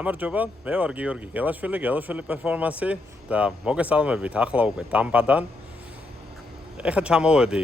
გამარჯობა, მე ვარ გიორგი გელაშვილი, Gelashvili Performance და მოგესალმებით ახლა უკვე დამპადან. ეხლა ჩამოვედი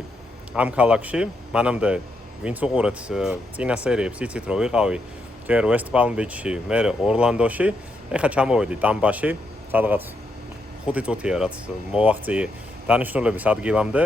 ამ ქალაქში, მანამდე ვინც უყურეთ წინა სერიებს, იცით რომ ვიყავი ჯერ West Palm Beach-ში, მერე ორლანდოში. ეხლა ჩამოვედი ტამპაში, სადღაც 5 წუთია რაც მოვაღწიე დანიშნულების ადგილამდე.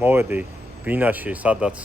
მოვედი ბინაში, სადაც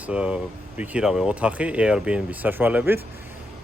ვიქირავე ოთახი Airbnb-ის საშუალებით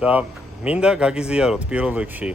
და მინდა გაგიზიაროთ პირველ რიგში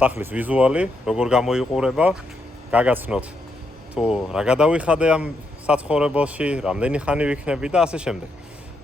სახლის ვიზუალი, როგორ გამოიყურება, გაგაცნოთ თუ რა გადავიხადე ამ საცხოვრებელში, რამდენი ხანი ვიქნები და ასე შემდეგ.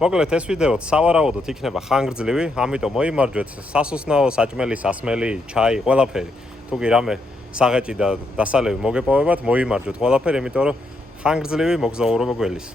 მოკლედ ეს ვიდეო სავარაუდოდ იქნება ხანგრძლივი, ამიტომ მოიმარჯვეთ სასუსნაო, საჭმელი, სასმელი, ჩაი, ყველაფერი. თუ კი რამე საღეჭი და დასალევი მოგეპოვებათ, მოიმარჯვეთ ყველაფერი, იმიტომ რომ ხანგრძლივი მოგზაურობა გველის.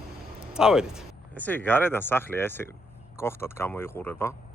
წავედით. ესე იგი, გარედან სახლი ესე კოხტად გამოიყურება.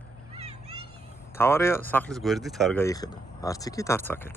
თავარია სახლის გვერდით არ გაიხედო. არც იქით, არც აქეთ.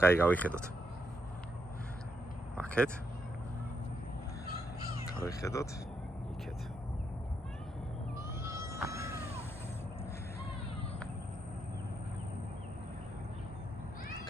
კაი, გავიხედოთ. აქეთ. გავიხედოთ. იქეთ.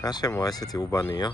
გარშემო ესეთი უბანია.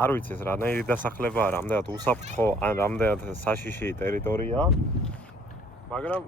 არ ვიცი ეს რანაირი დასახლებაა, რამდენად უსაფრთხო ან რამდენად საშიში ტერიტორია, მაგრამ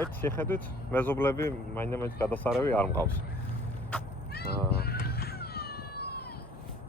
ერთ შეხედვით მეზობლები მაინდა-მაინც გადასარევი არ მყავს.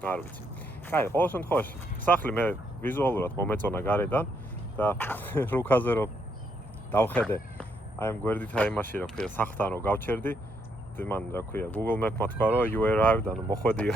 არ ვიცი. კაი, ყოველ შემთხვევაში სახლი მე ვიზუალურად მომეწონა გარედან და რუკაზე რომ დავხედე აი ამ გვერდით აი მაშინ რა ქვია სახლთან რომ გავჩერდი მან რა ქვია Google Map-მა თქვა რომ you arrived, ანუ მოხვედი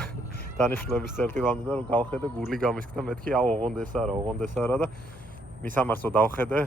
დანიშნულების წერტილამდე და რომ გავხედე გული გამისკდა, მეთქი აუ ოღონდ ეს არა და მისამართს რომ დავხედე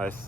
აი ეს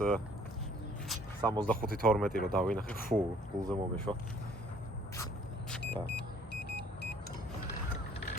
65-12 რომ დავინახე, ფუ, გულზე მომეშვა.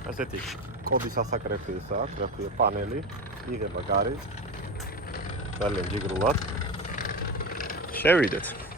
ასეთი კოდის ასაკრეფი ეს აქვს, რა ქვია პანელი, იღება გარეთ. ძალიან ჯიგრულად. შევიდეთ.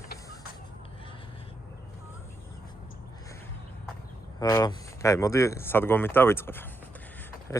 აი, მოდი სადგომით დავიწყებ.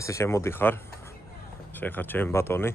ესე შემოდიხარ. შენ ხარ ჩემი ბატონი.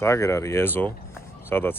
დაგერ არის ეზო, სადაც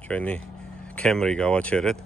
ჩვენი Camry გავაჩერეთ.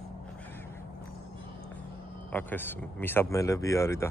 აქ ეს მისაბმელები არის და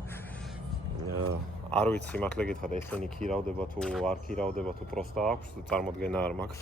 არ ვიცი სიმართლე გითხრათ, ესენი ქირავდება თუ არ ქირავდება თუ პროსტა აქვს, წარმოდგენა არ მაქვს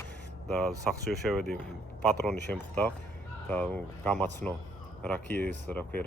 და სახლში შევედი, პატრონი შემხვდა და გამაცნო რა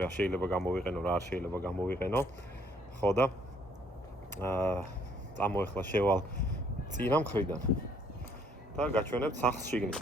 შეიძლება გამოვიყენო, რა არ შეიძლება გამოვიყენო. ხო და წამოეხლა შევალ წინა მხრიდან და გაჩვენებთ სახლს შიგნით.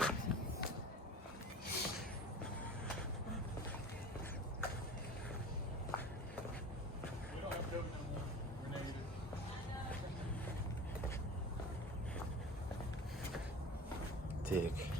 Take.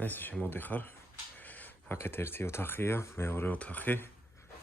ესე შემოდიხარ. აქეთ ერთი ოთახია, მეორე ოთახი,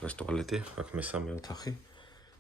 ეს ტუალეტი, აქ მესამე ოთახი,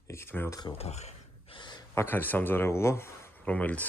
იქით მეოთხე ოთახი. აქ არის სამზარეულო, რომელიც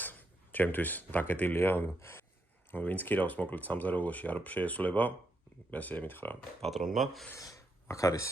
ჩემთვის დაკეტილია. ვინც ქირავს მოკლედ სამზარეულოში არ შეესრულება, ესე მითხრა პატრონმა. აქ არის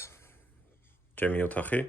ჩემი ოთახი.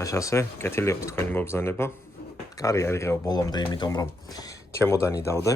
ასე, კეთილი იყო თქვენი მობრძანება. კარი არ იღეო ბოლომდე, იმიტომ რომ ჩემოდანი დავდე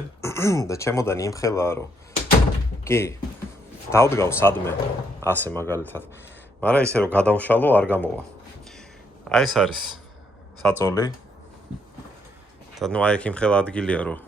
და ჩემოდანი იმხელაა რომ კი დავდგავ სადმე ასე მაგალითად, მაგრამ ისე რომ გადავშალო არ გამოვა. აი ეს არის საწოლი და აი აქ იმხელა ადგილია რომ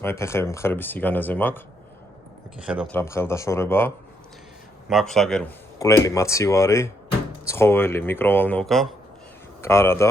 აი ფეხები მხრების სიგანეზე მაქვს. იქ ხედავთ რა მხელდაშორებაა. მაქვს აგერ მკვლელი მაცივარი, ცხოველი, მიკროვალნოვკა, კარა და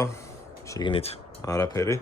შიგნით არაფერი.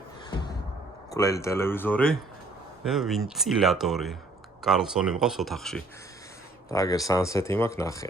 მკვლელი ტელევიზორი და ვენტილატორი. კარლსონი მყავს ოთახში. და აგერ სანსეთი მაქვს ნახე.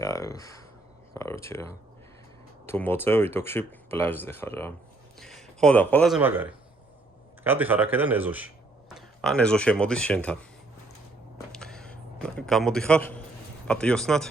კაროჩე რა. თუ მოწევ იტოქში პლაჟზე ხარ რა. ხო და ყველაზე მაგარი. გადიხარ აქედან ეზოში. ან ეზო შემოდის შენთან. გამოდიხარ პატიოსნად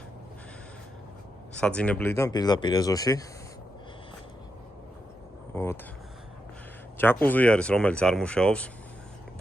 საძინებლიდან პირდაპირ ეზოში. ჯაკუზი არის, რომელიც არ მუშაობს.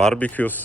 ბარბიქიუს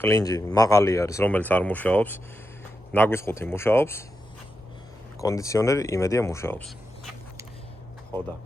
ყლინჯი მაღალი არის, რომელიც არ მუშაობს. ნაგვის ხუთი მუშაობს. კონდიციონერი იმედია მუშაობს. ხო და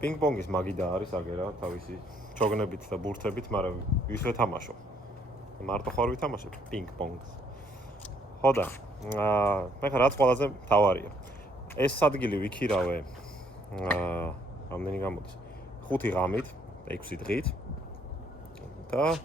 პინგ-პონგის მაგიდა არის აგერა თავისი ჩოგნებით და ბურთებით, მაგრამ ვის ვეთამაშო. მარტო ხარ ვითამაშებ პინგ-პონგს. ხო და მე ხარ რაც ყველაზე მთავარია. ეს ადგილი ვიქირავე რამდენი გამოდის? 5 ღამით, 6 დღით და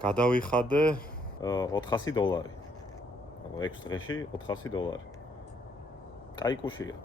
გადავიხადე $400. ანუ 6 დღეში $400. კაი კუშია.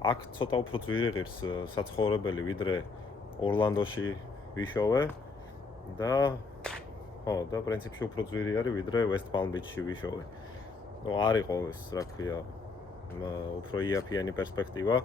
აქ ცოტა უფრო ძვირი ღირს საცხოვრებელი ვიდრე ორლანდოში ვიშოვე და ხო და პრინციპში უფრო ძვირი არის ვიდრე West Palm Beach-ში ვიშოვე. ნუ არ იყო ეს, რა ქვია, უფრო იაფიანი პერსპექტივა.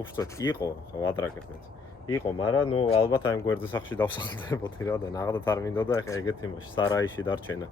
უბრალოდ იყო, ხო, ადრაკებდეთ. იყო, მაგრამ ნუ ალბათ აი გვერდზე სახში დავსახლდებოდი რა და ნაღდათ არ მინდოდა ეხა ეგეთი იმაში სარაიში დარჩენა.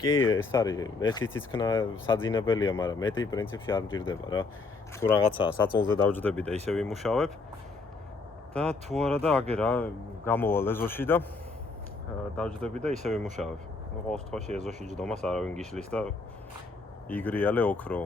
კი, ეს არის ერთი თითქნა საძინებელია, მაგრამ მეტი პრინციპში არ მჭირდება რა. თუ რაღაცა საწოლზე დავჯდები და ისე ვიმუშავებ და თუ არა და აგერა გამოვალ ეზოში და დავჯდები და ისე ვიმუშავებ. ნუ ყოველ შემთხვევაში ეზოში ჯდომას არავინ გიშლის და იგრიალე ოქრო.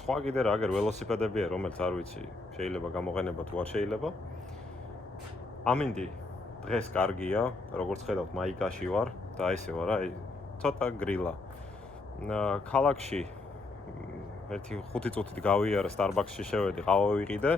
სხვა კიდე რა აგერ ველოსიპედებია, რომელიც არ ვიცი, შეიძლება გამოყენება თუ არ შეიძლება. ამინდი დღეს კარგია, როგორც ხედავთ, მაიკაში ვარ და ესე ვარ, აი ცოტა გრილა. ქალაქში 1-5 წუთით გავიარე Starbucks-ში შევედი, ყავა ვიყიდე.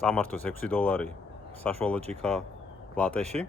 წამართვეს $6 საშუალო ჭიქა ლატეში.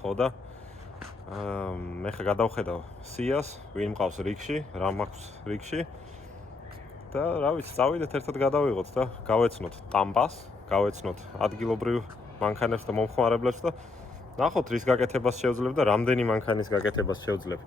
ხო და მე ხა გადავხედავ სიას, ვინ მყავს რიგში, რა მაქვს რიგში. და რა ვიცი, წავიდეთ ერთად გადავიღოთ და გავეცნოთ ტამპას, გავეცნოთ ადგილობრივ მანქანებს და მომხმარებლებს და ნახოთ რის გაკეთებას შევძლებ და რამდენი მანქანის გაკეთებას შევძლებ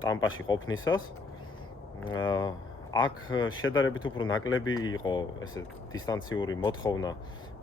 ტამპაში ყოფნისას. აქ შედარებით უფრო ნაკლები იყო ესე დისტანციური მოთხოვნა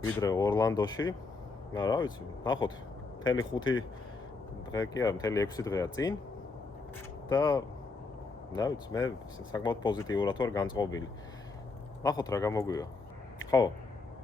ვიდრე ორლანდოში. რა ვიცი, ნახოთ, მთელი 5 დღე კი არა, მთელი 6 დღეა წინ და რა ვიცი, მე საკმაოდ პოზიტიურად ვარ განწყობილი. ნახოთ რა გამოგვივა. ხო,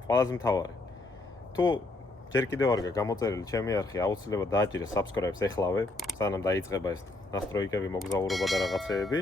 ყველაზე მთავარი. თუ ჯერ კიდევ არ გამოწერილი ჩემი არხი, აუცილებლად დააჭირე subscribe-ს ეხლავე, სანამ დაიწყება ეს ნასტროიკები, მოგზაურობა და რაღაცეები.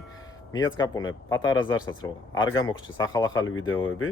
მიაწკაპუნე პატარა ზარსაც, რომ არ გამოგრჩეს ახალ-ახალი ვიდეოები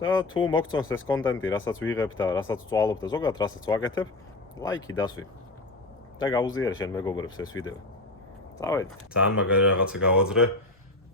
და თუ მოგწონს ეს კონტენტი, რასაც ვიღებ და რასაც ვწვალობ და ზოგადად რასაც ვაკეთებ, ლაიქი დასვი. და გაუზიარე შენ მეგობრებს ეს ვიდეო. წავედი. ძალიან მაგარი რაღაცა გავაძრე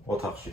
ოთახში.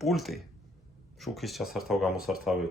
პულტი. შუქის ჩასართავ გამოსართავი.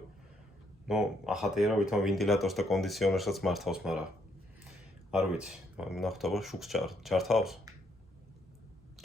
ნუ ახატია რა ვითომ ვენტილატორს და კონდიციონერსაც მართავს, მაგრამ არ ვიცი, ნახტობა შუქს ჩართავს.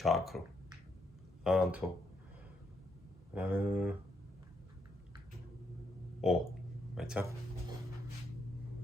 ჩააქრო. ანთო. მეცა.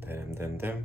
დემ.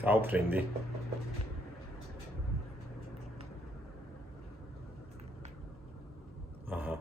გაუფრინდი. აჰა.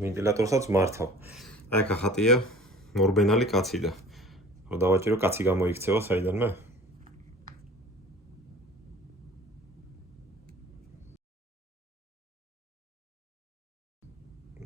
ვენტილატორსაც მართავ. აი ხახატია მორბენალი კაცი და რომ დავაჭირო კაცი გამოიქცევა საიდანმე?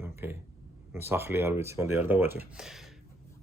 ოკეი. სახლი არ ვიცი, მოდი არ დავაჭირო.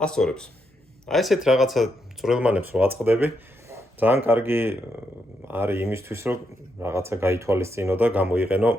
ასწორებს. აი ესეთ რაღაცა წვრილმანებს რო აწყდები, ძალიან კარგი არის იმისთვის, რომ რაღაცა გაითვალისწინო და გამოიყენო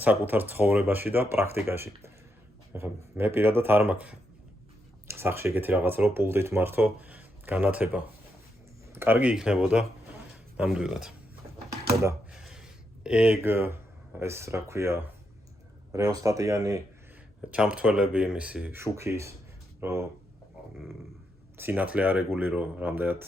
საკუთარ ცხოვრებაში და პრაქტიკაში. ეხლა მე პირადად არ მაქვს სახში ეგეთი რაღაც რო პულტით მართო განათება. კარგი იქნებოდა ნამდვილად. და ეგ ეს რა ქვია რეოსტატიანი ჩამრთველები იმისი შუქის რომ სინათლე არეგულირო რამდენად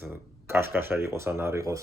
კაშკაშა იყოს ან არ იყოს.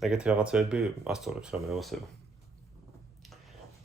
ეგეთი რაღაცები ასწორებს რა მეოსება.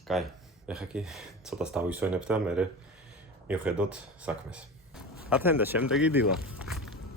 კაი, ეხა კი ცოტას დავისვენებ და მე მივხედოთ საქმეს. ათენდა შემდეგი დილა.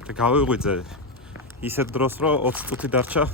გავიღვიძე ისეთ დროს რომ 20 წუთი დარჩა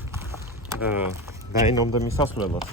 დაინომდე მისასვლელად.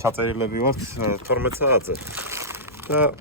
ჩაწერილები ვართ 12 საათზე. და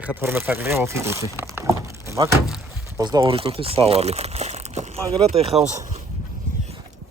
ეხა 12 საათია 20 წუთი. მაგ 22 წუთის სავალი. მაგრად ეხავს.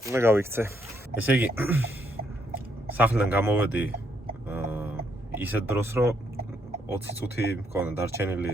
უნდა გავიქცე. ესე იგი, სახლიდან გამოვედი ისეთ დროს რომ 20 წუთი მქონდა დარჩენილი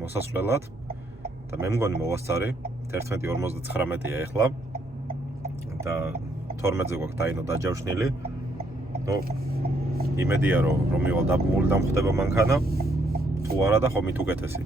მოსასვლელად და მე მგონი მოვასწარი 11:59-ია ეხლა და 12-ზე გვაქვს დაინო დაჯავშნილი. ნუ იმედია რომ მივალ დამხვდება მანქანა თუ არა და ხომ მithuκეთესი.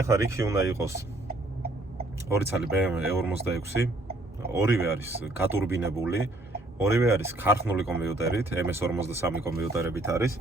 ეხლა რიგში უნდა იყოს 2 ცალი BMW E46, ორივე არის გატურბინებული, ორივე არის ქარხნული კომპიუტერით, MS-43 კომპიუტერებით არის.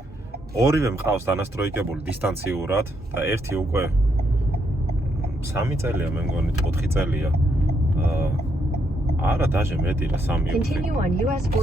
ორივე მყავს დანასტროიკებული დისტანციურად და ერთი უკვე 3 წელია, მე მგონი 4 წელია. არა, დაჟე მეტი რა 3-4.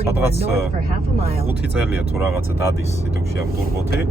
სადღაც 5 წელია თუ რაღაცა დადის სიტუქში ამ ტურბოთი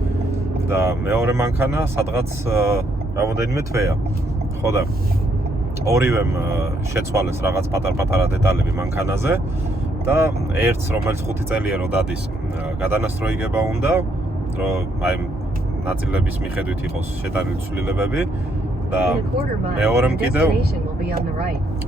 და მეორე მანქანა სადღაც რამოდენიმე თვეა. ხო და ორივემ შეცვალეს რაღაც პატარ-პატარა დეტალები მანქანაზე და ერთს რომელიც 5 წელია რომ დადის გადანასტროიგება უნდა, რომ აი ნაწილების მიხედვით იყოს შეტანილი ცვლილებები და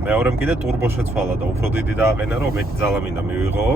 მეორემ კიდე ტურბო შეცვალა და უფრო დიდი დააყენა რომ მეტი ძალა მინდა მივიღო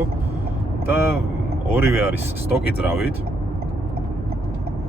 და ორივე არის სტოკი ძრავით.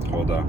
ხო და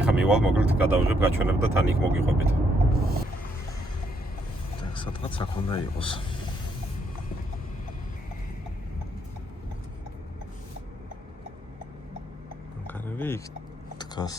ეხლა მივალ მოკლედ გადავიღებ გაჩვენებ და თან იქ მოგიყვებით. და სადღაც აქ უნდა იყოს. მანქანები იქ დგას.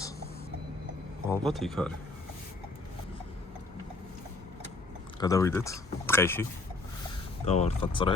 ალბათ იქ არის. გადავიდეთ ტყეში. დავარხოთ წრე.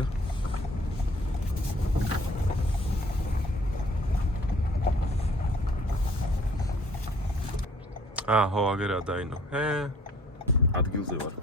ხო, აგერა დაინო. ადგილზე ვარ.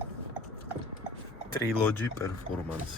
Trilogy Performance.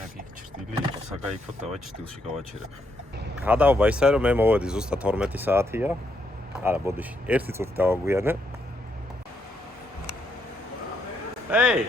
აქ ჭრტილი იყო, საკაიფოდ დავა ჭრტილში გავაჩერებ. გადაობა ისე რომ მე მოვედი ზუსტად 12 საათია. არა, ბოდიში, 1 წუთი დავაგვიანე. Hey!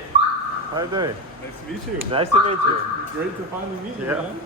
How are you doing? Nice to meet you. Nice to meet you. Great to finally meet you, Yeah. man.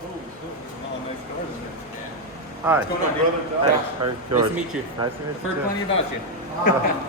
Holy shit, there's a lot of nice cars here. Hi. What's going on, brother? Hey, Josh. hey, Nice George. to meet you. Nice to meet I've you. heard too. plenty about you.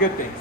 Good things.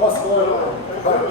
What's going on?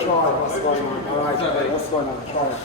Charlie, what's going on? All right, hey, what's going on, Charlie?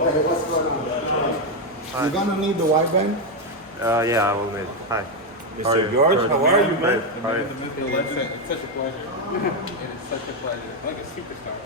Hey, what's going on, Charlie? You're gonna need the wideband? Yeah, I will need. Hi. Mr. George, how are you, man? How are you? It's such a pleasure. It is such a pleasure. Like a superstar.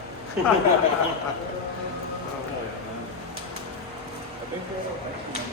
I think they're actually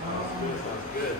Sounds good.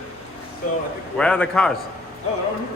So I think Where are the cars? they're over here.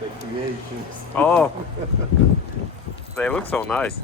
The creations. Oh. They look so nice.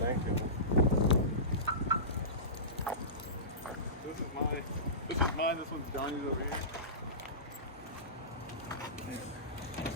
Thank you. This is mine. This one's Johnny's over here.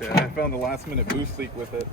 Yeah, I found the last minute boost leak with it.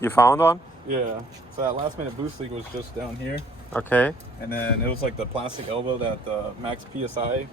You found one? Yeah. So that last minute boost leak was just down here. Okay. And then it was like the plastic elbow that the Max PSI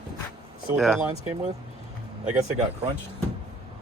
silicone lines came with. I guess it got crunched.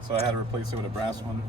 So I had to replace it with a brass one.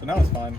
So now it's fine.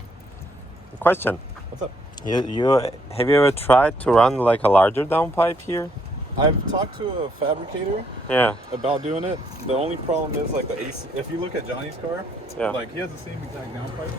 Question. What's up? Have you ever tried to run like a larger downpipe here? I've talked to a fabricator Yeah. about doing it. The only problem is like the AC. If you look at Johnny's car, Yeah. like he has the same exact downpipe,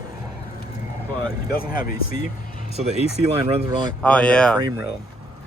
but he doesn't have AC. So the AC line runs around yeah. that frame rail,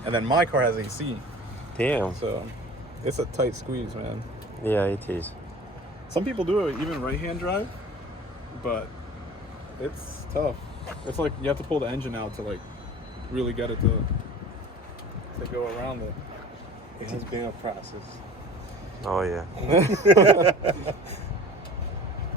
and then my car has AC. Damn. So it's a tight squeeze, man. Yeah, it is. Some people do it even right-hand drive, but it's tough. It's like you have to pull the engine out to like really get it to go around it. It has been a process. Oh yeah.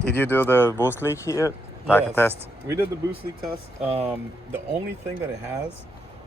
Did you do the boost leak here? Like a Yes. test? We did the boost leak test. The only thing that it has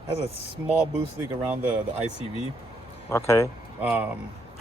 a small boost leak around the ICV. Okay.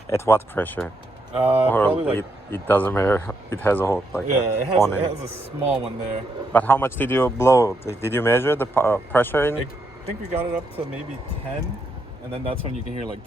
At what pressure? Probably like it doesn't matter. It has a hole like yeah, it on has a small one there. But how much did you blow? Did you measure the pressure in it? I think we got it up to maybe 10, and then that's when you can hear like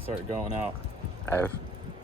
start going out.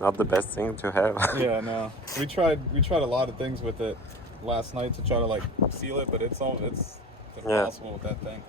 Not the best thing to have. Yeah, no. We tried a lot of things with it last night to try to like seal it, but it's impossible with that thing.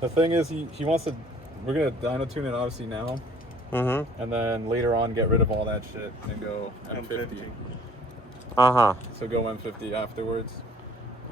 The thing is, he wants to. We're gonna dyno tune it obviously now, and then later on get rid of all that shit and go M50. Uh-huh. So go M50 afterwards.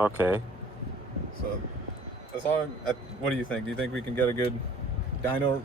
Okay. So as long what do you think? Do you think we can get a good dyno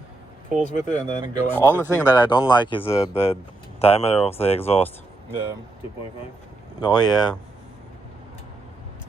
pulls with it and then go? Only thing that I don't like is the diameter of the exhaust. Yeah. 2.5. Oh yeah.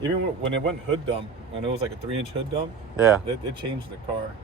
Even when it went hood dump, when it was like a 3-inch hood dump, Yeah. it changed the car.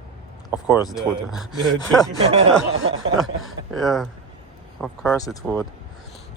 Of course it Yeah, would. yeah, it changed the car. Yeah. Of course it would.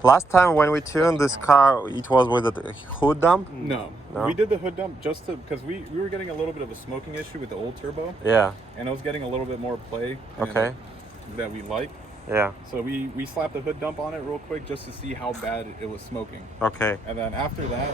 Last time when we tuned this car, it was with a hood dump. No, No? we did the hood dump just because we were getting a little bit of a smoking issue with the old turbo, Yeah. and it was getting a little bit more play. Okay. That we like. Yeah. So we slapped the hood dump on it real quick just to see how bad it was smoking. Okay. And then after that,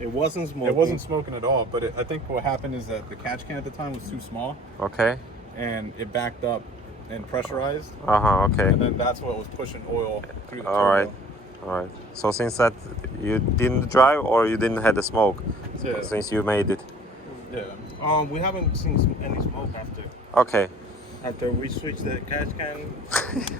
It wasn't smoking. it wasn't smoking at all. But I think what happened is that the catch can at the time was too small, Okay. and it backed up and pressurized. Okay. And then that's what was pushing oil through the turbo. All right. So since that you didn't drive or you didn't have the smoke, Yeah. since you made it. Yeah. We haven't seen any smoke after. Okay. After we switched the catch can.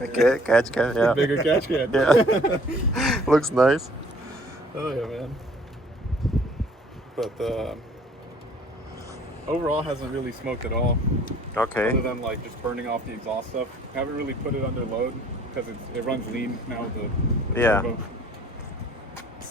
Okay. Catch can. Yeah. Bigger catch can. Yeah. Looks nice. Oh yeah, man. But overall, hasn't really smoked at all. Other Okay. than like just burning off the exhaust stuff. Haven't really put it under load because it runs lean now with the Yeah. turbo.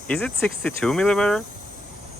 Is it 62 millimeter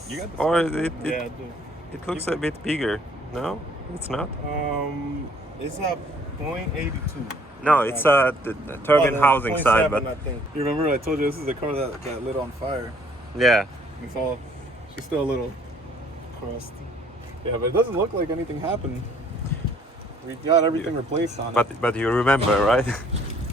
You got the or Yeah, I do. it looks a bit bigger? No, it's not. It's a .82. No, it's the turbine housing side, but I think. You remember I told you this is a car that lit on fire. yeah. It's all. She's still a little crusty. Yeah, but it doesn't look like anything happened. We got everything replaced on it. But you remember, right?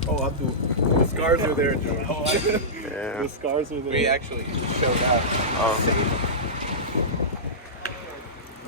Oh, I do. The scars are there, Joe. Yeah. The scars are there. We actually showed up. Oh.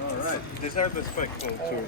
All right. These are the specs on too.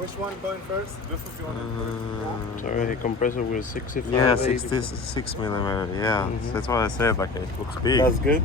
Which one going first? This is the one. It's already compressor with 65. Yeah, 80. 66 millimeter. Yeah, that's what I said. Like it looks big. That's good.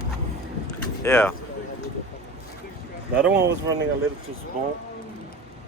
Yeah. The other one was running a little too small.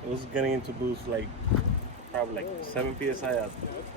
It was getting into boost like probably like 7 psi at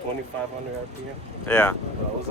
2,500 RPM. Yeah. So I was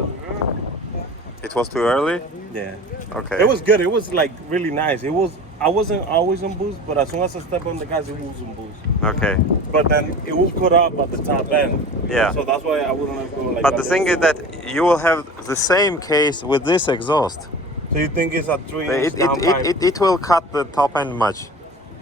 It was too early. yeah. Okay. It was good. It was like really nice. It was. I wasn't always on boost, but as soon as I step on the gas, it was on boost. Okay. But then it will cut up at the top end. Yeah. So that's why I wouldn't go like But that. the thing is that you will have the same case with this exhaust. So you think it's a 3-inch downpipe? It will cut the top end much,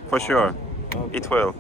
for sure. It will.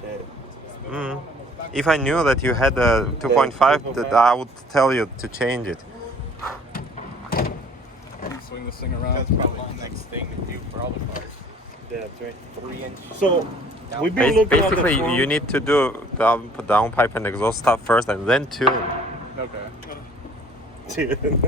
Shit. If I knew that you had a 2.5, that I would tell you to change it. Swing this thing around. That's probably the next thing to do for all the cars. Yeah, 3. 3-inch. So we've been looking at the Basically, front. you need to do downpipe and exhaust stuff first and then tune. Okay.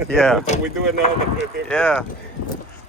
Yeah. But we do it now. Yeah.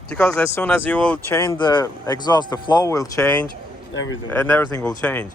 Because as soon as you will change the exhaust, the flow will change Everything. and everything will change.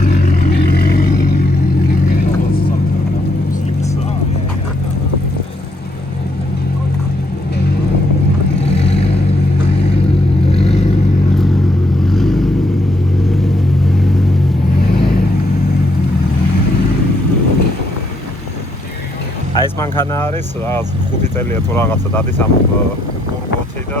აი ეს მანქანა არის რაღაც 5 წელია თუ რაღაცა დადის ამ ტურბოთი და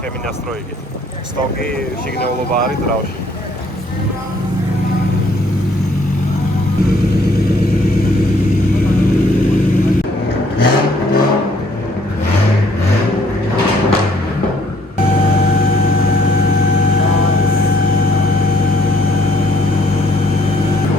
ჩემი ნასტროიგით. სტოკი შიგნეულობა არის ძრავში.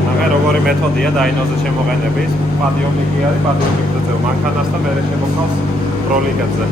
მაგა როგორი მეთოდია დაინოზე შემოყენების? პადიომიკი არის, პადიომიკზე წევ მანქანას და მერე შემოყავს როლიკებზე.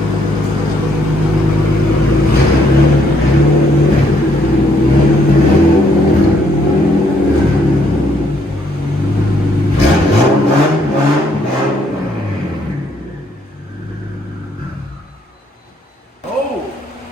Oh,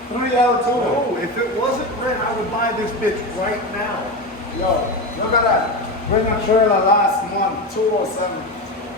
3L2. Oh, if it wasn't red, I would buy this bitch right now. Yo, look at that. Bring a trailer last month, 207.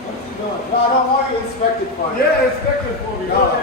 What's he doing? No, I don't want you inspected for me. Yeah, inspected for me. No.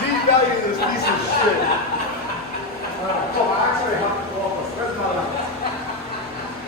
G value is a piece of shit. Oh, I actually have to go office. Where's my lunch?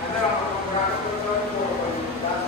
And then I'm going to go back to the door. That's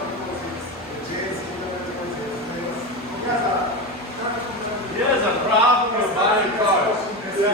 It is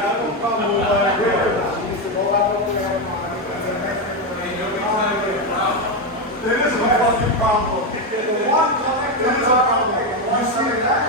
a fucking problem. The one collector is a problem. You see that?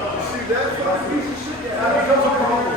You see that fucking piece of shit? That becomes a problem.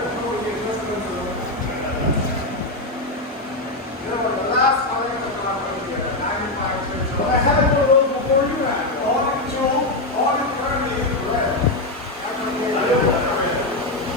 You know, the last collector was not going to get a 95. But I had one of those before you had. All in two, all in currently is red. I don't know red.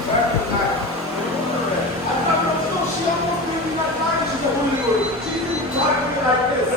Red for that. I thought, no, she almost gave me my mind. She's a hooligan. She didn't talk to me like this.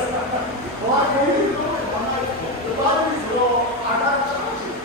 Well, I know you know it. I'm like, the battery's low. I gotta charge it.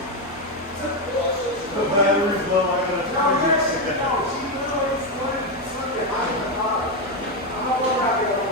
The battery's low. I gotta charge it. No, she literally slid behind the car. I'm not going back there.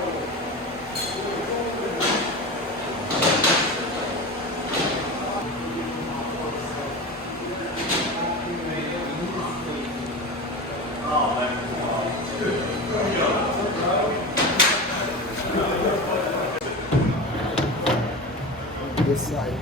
This side.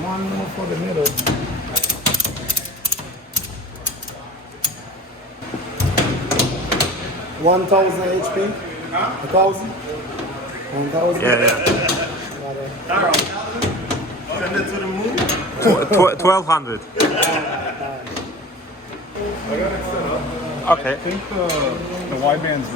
One more for the middle. $1,000 HP? 1,000? 1,000? Yeah. Send it to the moon. 1200. I got it set up. Okay. I think the wideband's,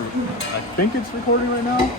I think it's recording right now,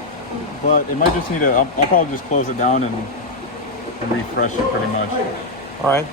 but it might just need I'll probably just close it down and refresh it pretty much. All right.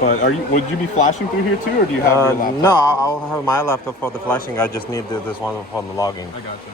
But would you be flashing through here too, or do you have your laptop? No, I'll have my laptop for the flashing. I just need this one for the logging. I got you.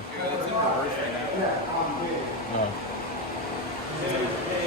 Oh.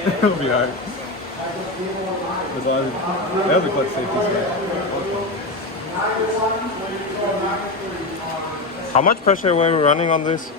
It'll be alright. As long as the other clutch safety is How much pressure were we running on this?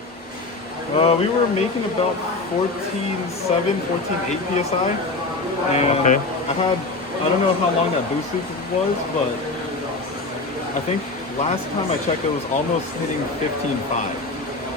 we were making about 14.7, 14.8 psi, and Okay. I don't know how long that boosted was, but I think last time I checked it was almost hitting 15.5.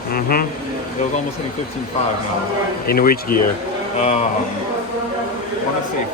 Mm-hmm. It was almost hitting 15.5 now. In which gear? I want to say 4,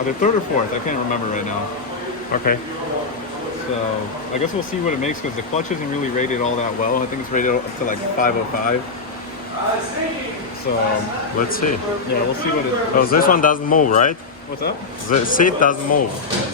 either third or fourth. I can't remember right now. Okay. So I guess we'll see what it makes because the clutch isn't really rated all that well. I think it's rated up to like 505. So Let's see. yeah, we'll see what it. So this one doesn't move, right? What's up? The seat doesn't move.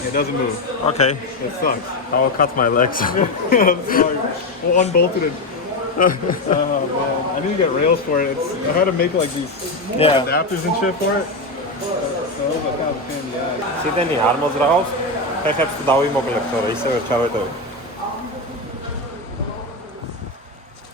It doesn't move. Okay. It sucks. I will cut my legs. I'm sorry. We'll unbolted it. Oh man, I need to get rails for it. I had to make like these adapters and shit for it. So it was a kind of pain in the ass. სიდენი არ მოძრაობს. ფეხებს თუ დავიმოკლებ, თორე ისე ვერ ჩავეტოვე.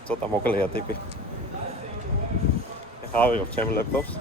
ცოტა მოკლეა ტიპი. ეხლა ავიღებ ჩემ ლეპტოპს.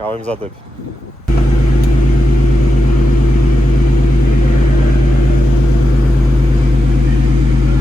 გავემზადებ.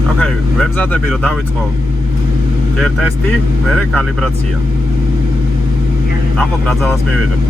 Okay, ვემზადები რომ დავიწყო ჯერ ტესტი, მერე კალიბრაცია. ნახოთ რა ძალას მივიღებ.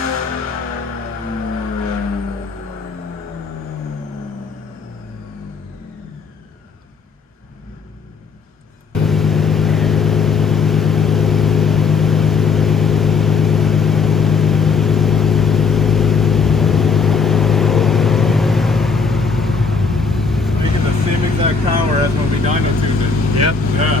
Power as when we dyno-tuned it. Yep. Yeah.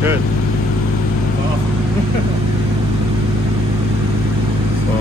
Good. Awesome. So,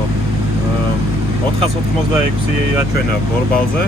486 აჩვენა ბორბალზე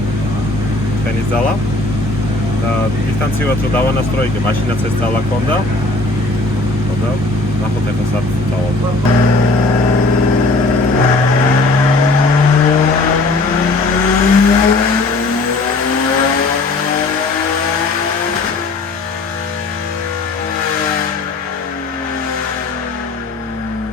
ჩვენი ძალა და დისტანციურად რო დავანასტროიგე, მაშინაც ეს ძალა ქონდა. და ნახოთ ახლა სად დავალ.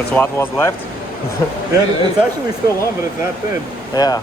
That's what was left? Yeah, it's actually still on, but it's that thin. Yeah.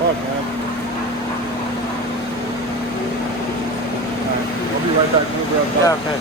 Fuck, man. Alright, I'll be right back. We'll grab that. Yeah, okay.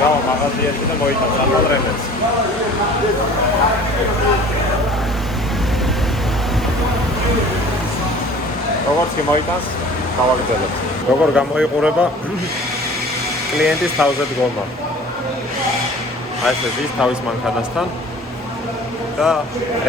Bravo, მაღაზია ერთი და მოიტანს ამალრემებს. როგორც კი მოიტანს, გავაგრძელებთ. როგორ გამოიყურება კლიენტის თავზე დგომა. აი ეს ის თავის მანქანასთან და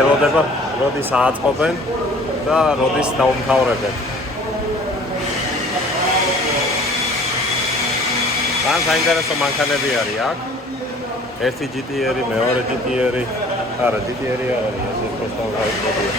ელოდება როდის ააწყობენ და როდის დაუმთავრებენ. ძალიან საინტერესო მანქანები არის აქ. ერთი GT-ერი, მეორე GT-ერი, არა GT-ერი არის, ეს просто გაიგებია.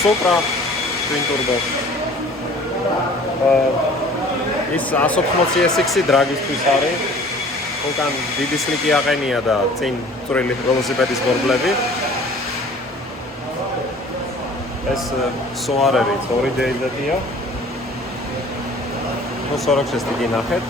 Supra twin turbo. ის 180 SX-ი დრაგისთვის არის. უკან დიდი სლიკი აყენია და წინ წვრილი ველოსიპედის ბორბლები. ეს Subaru 2JZ-ია. ნუ 46-ი გინახეთ.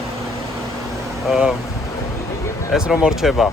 ეს რომ მორჩება.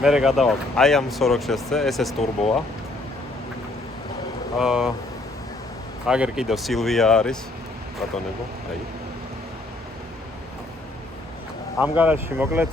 მე გადავალ აი ამ 46-ზე, ეს ტურბოა. აგერ კიდევ Silvia არის, ბატონებო, აი. ამ გარაჟში მოკლედ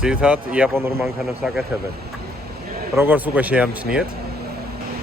ძირითადად იაპონურ მანქანებს აკეთებენ. როგორც უკვე შეამჩნიეთ.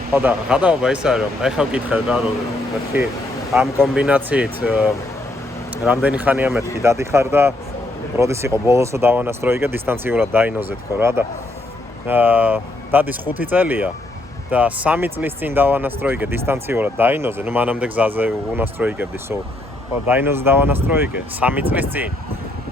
ხო და გადაობა ის არის რომ აი ხავ კითხე რა რომ მეთქი ამ კომბინაციით რამდენი ხანია მეთქი დადიხარ და როდის იყო ბოლოსო დავანასტროიგე დისტანციურად დაინოზე თქო რა და დადის 5 წელია და 3 წლის წინ დავანასტროიგე დისტანციურად დაინოზე ნუ მანამდე გზაზე უნასტროიგებდი სულ ხო დაინოზე დავანასტროიგე 3 წლის წინ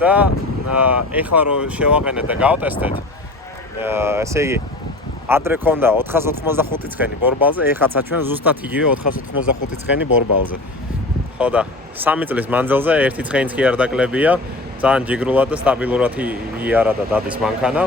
და ეხლა რომ შევაყენეთ და გავტესტეთ ესე იგი ადრე ქონდა 485 ცხენი ბორბალზე, ეხლა საჩვენ ზუსტად იგივე 485 ცხენი ბორბალზე. ხო და 3 წლის მანძილზე ერთი ცხენიც კი არ დაკლებია, ძალიან ჯიგრულად და სტაბილურად იარა და დადის მანქანა.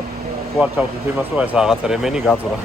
თუ არ ჩავთვლით იმას, რომ ეს რაღაც რემენი გაძვრა.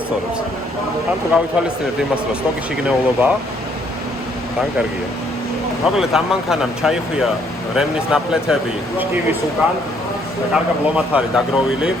ასწორებს. თან თუ გავითვალისწინებთ იმას, რომ სტოკი შიგნეულობაა, თან კარგია. მოკლედ ამ მანქანამ ჩაიხვია რემნის ნაფლეთები შკივის უკან და კარგად ლომად არის დაგროვილი.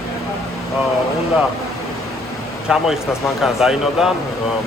უნდა ჩამოიხსნას მანქანა დაინოდან,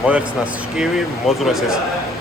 მოეხსნას შკივი, მოძვრეს ეს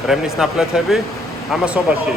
რემნის ნაფლეთები. ამასობაში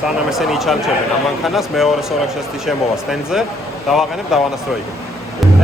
სანამ ესენი იჩანჩებენ ამ მანქანას, მეორე 46-ი შემოვა სტენდზე, დავაყენებ დავანასტროიგე.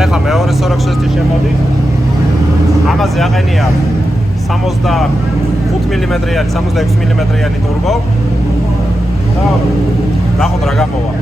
ეხლა მეორე 46-ი შემოდის. ამაზე აყენია 65 მმ-იანი, 66 მმ-იანი ტურბო. და ნახოთ რა გამოვა.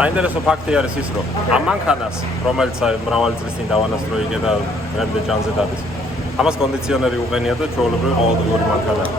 საინტერესო ფაქტი არის ის, რომ ამ მანქანას, რომელიც მრავალი წლის წინ დავანასტროიგე და დღემდე ჯანზე დადის, ამას კონდიციონერი უყენია და ჩვეულებრივი ყოველდღიური მანქანაა.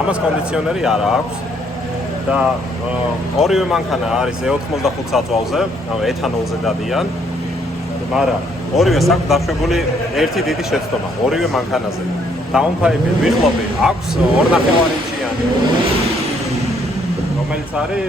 ამას კონდიციონერი არა აქვს და ორივე მანქანა არის E85 საწვავზე, ეთანოლზე დადიან, მაგრამ ორივე აქვს დაშვებული ერთი დიდი შეცდომა, ორივე მანქანაზე. დაუნფაები, ვიხლობი აქვს 2.5 ინჩიანი. რომელიც არის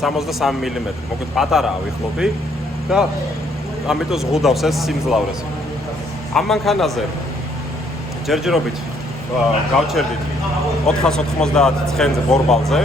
63 მმ. მოკლედ პატარაა ვიხლობი და ამიტომ ზღუდავს ეს სიმძლავრეს. ამ მანქანაზე ჯერჯერობით გავჩერდით 490 ცხენზე ბორბალზე.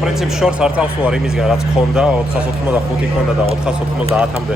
პრინციპში შორს არ წავსულა იმისგან რაც ქონდა, 485 ქონდა და 490-მდე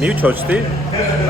მივჩოჩდი.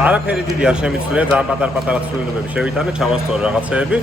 არაფერი დიდი არ შემიცვლია, ძალიან პატარ-პატარა ცვლილებები შევიტანე, ჩავასწორო რაღაცეები.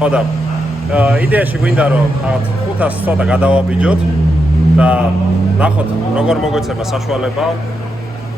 ხო და იდეაში გვინდა რომ 500 ცოტა გადავაბიჯოთ და ნახოთ როგორ მოგვეცემა საშუალება.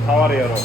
თავარია რომ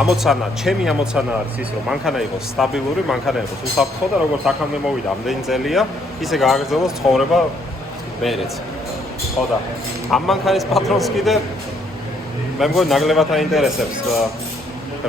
ამოცანა, ჩემი ამოცანა არის ის რომ მანქანა იყოს სტაბილური, მანქანა იყოს უსაფრთხო და როგორც აქამდე მოვიდა ამდენი წელია, ისე გააგრძელოს ცხოვრება მერეც. ხო და ამ მანქანის პატრონს კიდე მე მგონი ნაკლებად აინტერესებს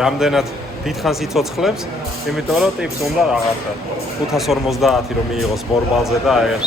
რამდენად დიდხანს იცოცხლებს, იმიტომ რომ ტიპს უნდა რაღაცა 550 რომ მიიღოს ბორბალზე და ეს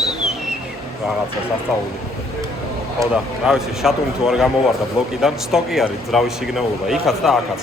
რაღაცა სასწაული. ხო და რა ვიცი, შატუნი თუ არ გამოვარდა ბლოკიდან, სტოკი არის ძრავის შიგნეულობა, იქაც და აქაც.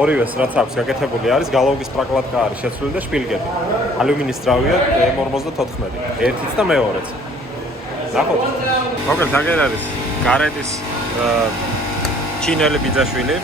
ორივეს რაც აქვს გაკეთებული არის, გალაუგის პრაკლატკა არის შეცვლილი და შპილგები. ალუმინის ძრავია M54, ერთიც და მეორეც. ნახოთ. მოკლედ აგერ არის გარეთის ჩინელი ბიძაშვილი.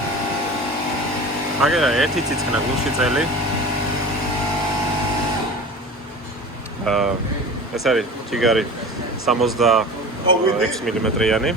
აგერა ერთი ციცქნა გულში წელი. ეს არის ჩიგარი 66 მმ-იანი.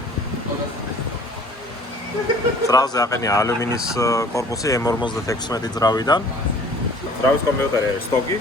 ძრავზე აყენია ალუმინის корпуსი M56 ძრავიდან. ძრავის კომპიუტერი არის სტოკი.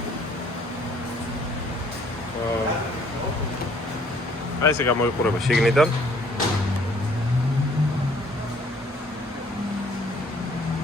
აი ესე გამოიყურება შიგნიდან.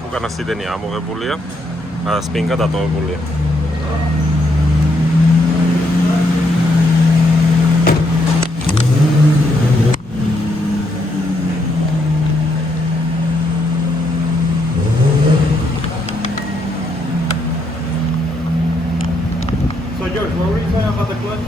უკანა სიდენი ამოღებულია, სპინკა დატოვებულია. So George, what were you saying about the clutch?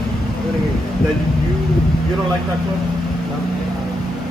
That you don't like that clutch? No.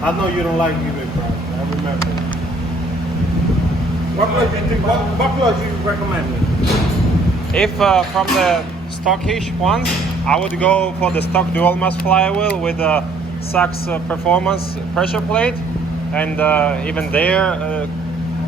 I know you don't like either, bro. I remember. What clutch do you think? What clutch do you recommend me? If from the stockish ones, I would go for the stock dual mass flywheel with the Sachs Performance pressure plate, and even there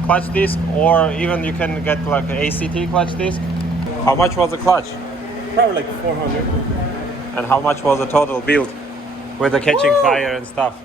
clutch disc, or even you can get like an ACT clutch disc. How much was the clutch? Probably like 400. And how much was the total build with the catching fire and stuff?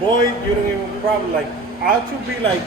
Boy, you don't even probably like. I had to be like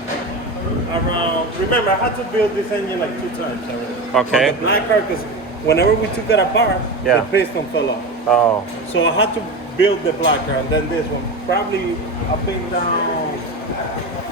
around. Remember, I had to build this engine like 2 times already. Okay. On the black car, because whenever we took it apart, Yeah. the piston fell off. Oh, So I had to build the black car, and then this one. Probably I think down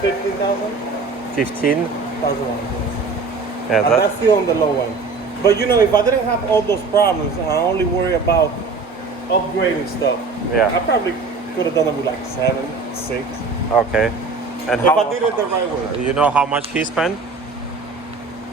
15,000. 15. Yeah, And that's still on the low end. But you know, if I didn't have all those problems and I only worry about upgrading stuff, Yeah. I probably could have done it with like 7, 6. okay. And If I did it the right way. you know how much he spent?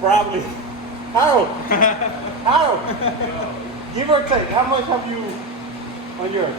Probably. How? How? Give or take. How much have you on yours?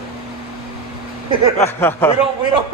we don't.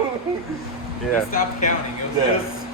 Yeah. Stop counting. It was, Yeah.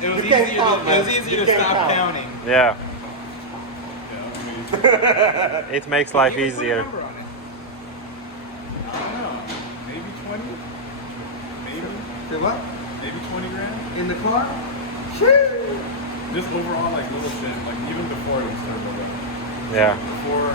it was You can't easier. count, It was man. easier You to can't stop count. counting. Yeah. Yeah, I mean, It makes life you can put a easier. number on it. I don't know. Maybe 20. Maybe. Say what? Maybe 20 grand. In the car? Just overall, like little shit. Like even before it was turbo. Yeah. Before,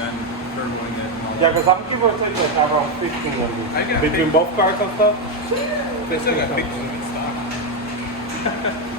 then turboing it and all Yeah, that. because I'm give or take like around 15 on this. I got Between big- both cars and stuff. They still got big in stock.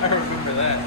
I remember that.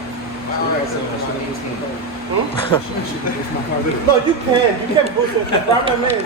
No, you can boost it. The problem is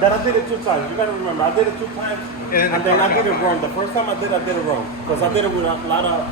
that I did it 2 times. You gotta remember, I did it 2 times, And and then I did it wrong. The first time I did it wrong. Because I did it with a lot of,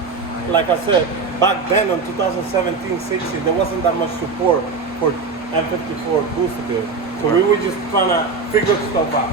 like I said, back then in 2017, 16, there wasn't that much support for M54 booster build. So we were just trying to figure stuff out.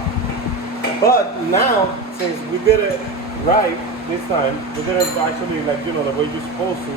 But now, since we did it right this time, we did it actually like, you know, the way you're supposed to,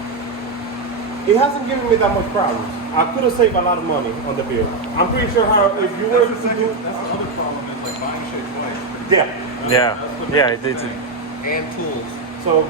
it hasn't given me that much problems. I could have saved a lot of money on the build. I'm pretty sure how if you were to do, That's the other problem is like buying shit twice. yeah. Yeah. Yeah. It's And tools. So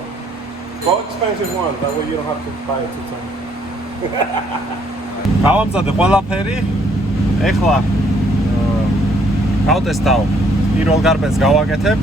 go expensive one. That way you don't have to buy it 2 times. დავამზადე ყველაფერი. ეხლა გავტესტავ. პირველ გარბენს გავაკეთებ.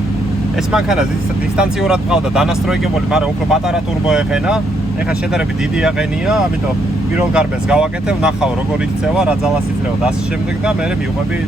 ეს მანქანა დისტანციურად ყავდა დანასტროიგებული, მაგრამ უფრო პატარა ტურბო ეყენა. ეხლა შედარებით დიდი აყენია, ამიტომ პირველ გარბენს გავაკეთებ, ნახავ როგორ იქცევა, რა ძალას იძლევა და ასე შემდეგ და მე მივყვები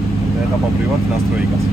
ეტაპობრივად ნასტროიგას.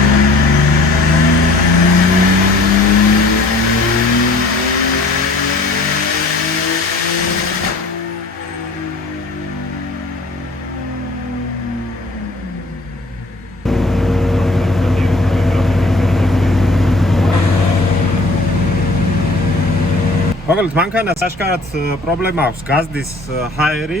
მოკლედ მანქანას აშკარად პრობლემა აქვს გაზდის ჰაერი.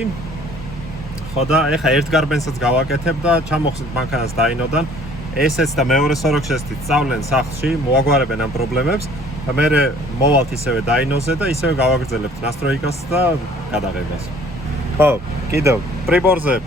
ხო და ეხა ერთ გარბენსაც გავაკეთებ და ჩამოხსნით მანქანას დაინოდან. ესეც და მეორე სოროქშესტით სწავლენ სახლში, მოაგვარებენ ამ პრობლემებს და მე მოვალთ ისევე დაინოზე და ისევე გავაგრძელებთ ნასტროიკას და გადაღებას. ხო, კიდევ პრიბორზე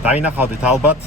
დაინახავდით ალბათ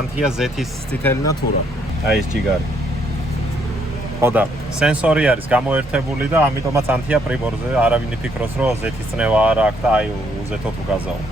ანთია Z-ის წითელი ნატურა. აი ეს ჯიგარი. ხო და სენსორი არის გამოერთებული და ამიტომაც ანთია პრიბორზე არავინ იფიქროს რომ Z-ის წნევა არ აქვს და აი უზეთოდ უგაზაოთ.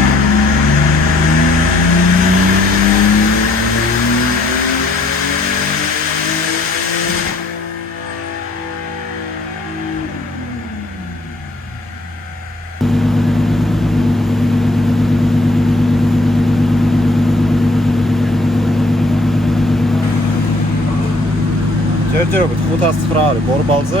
ჯერჯერობით 509 არის ბორბალზე.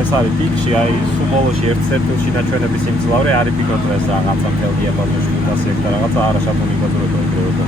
ეს არის პიკში, აი სუმოლოში ერთ-ერთი ნაჩვენების სიმძლავრე არის პიკოტრე ეს რაღაცა მთელ დიაპაზონში 500 ჰექტარ რაღაცა არა შაპონი ბაზრობა ეგრევე.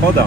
ხო და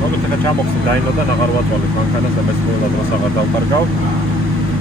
მოგეთ ახლა ჩამოხსნით დაინოდან აღარ ვაწვალებ მანქანას, ამას ყველა დროს აღარ დავკარგავ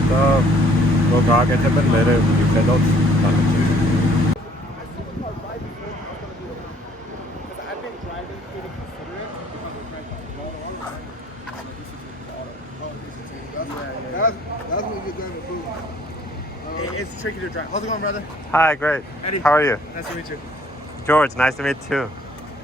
და რო გააკეთებენ მე ვიხედავთ თანაც. That's what you're gonna do. It's tricky to drive. How's it going, brother? Hi, great. Eddie. How are you? Nice to meet you. George, nice to meet you too.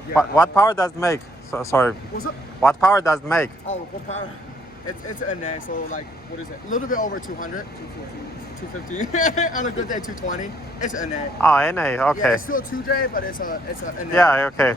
Yeah. What power does it make? Sorry. What's up? What power does it make? Oh, what power? It's a NA, so like, what is it? A little bit over 200. 250. On a good day, 220. It's a NA. Oh, NA. Okay. Yeah, it's still a 2J, but it's a NA. Yeah, okay.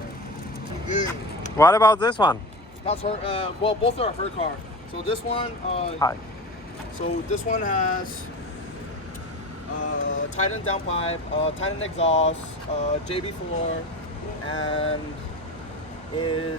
Good. What about this one? That's her. Well, both are her car. So this one. Hi. So this one has Titan downpipe, Titan exhaust, JB4, and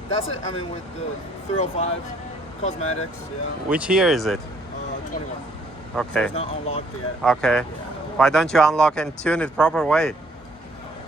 that's it. I mean, with the 305 cosmetics. Yeah. Which year is it? 21. Okay. It's not unlocked yet. Okay. Why don't you unlock and tune it proper way? We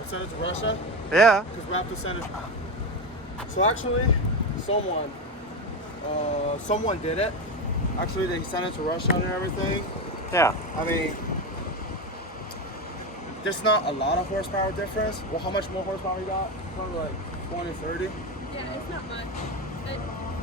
send it to Russia Yeah. because we have to send it. So actually, someone did it. Actually, they sent it to Russia and everything. Yeah. I mean, there's not a lot of horsepower difference. Well, how much more horsepower you got? Probably like 20, 30. Yeah, it's not much.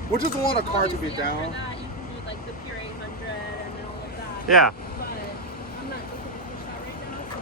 We just want a car to be Obviously, down. after that, you can do like the pure 800 and then all of that. Yeah. But I'm not looking to push that right now, so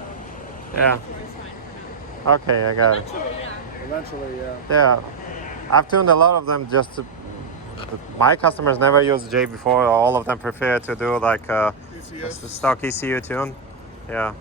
Yeah. pure is fine for now. Okay, I got it. Eventually, yeah. Eventually, yeah. Yeah. I've tuned a lot of them just to. My customers never use J before. All of them prefer to do like the stock ECU tune. Yeah.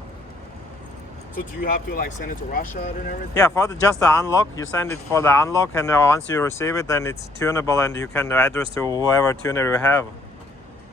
So do you have to like send it to Russia and everything? Yeah, for just the unlock, you send it for the unlock, and once you receive it, then it's tunable, and you can address to whoever tuner you have,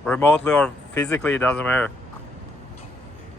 remotely or physically. It doesn't matter.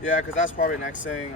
Yeah, because that's probably next thing.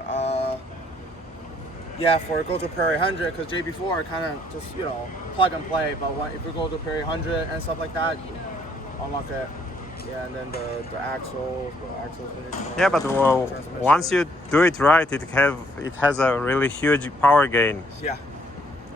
Yeah, for go to Prairie 100, because JB4 kind of just plug and play. But if we go to Prairie 100 and stuff like that, unlock it. Yeah, and then the axles. Yeah, but once you do it right, it has a really huge power gain. Yeah.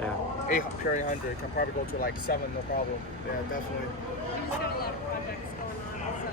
Yeah. 8 Prairie 100 can probably go to like 7, no problem. Yeah, definitely. We just got a lot of projects going on, so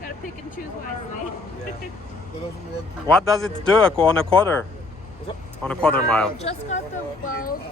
gotta pick and choose wisely. Yeah. What does it do on a quarter? On a quarter mile. Just got the weld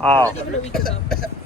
Oh, even a week ago.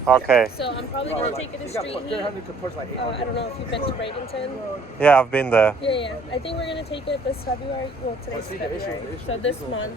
okay. So I'm probably gonna take it to street heat. could push like 800. I don't know if you've been to Bradenton. Yeah, I've been there. Yeah. I think we're gonna take it this February. Well, today's February, so this month.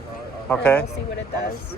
Okay. And we'll see what it does.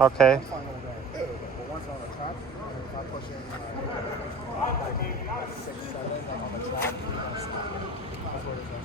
Okay. But once on the track, if I push in like 6, 7 like on the track, that's what it does.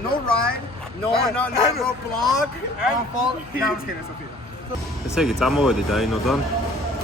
No ride, no vlog, no fault. No, I'm just kidding, it's okay. ესე იგი, წამოვედი დაინოდან.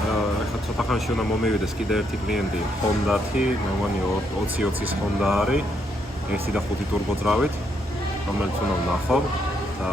ეხლა ცოტა ხანში უნდა მომივიდეს კიდე ერთი კლიენტი Honda-თი, მე მგონი 20-20-ის Honda არის, 1.5 ტურბოძრავით, რომელიც უნდა ვნახო და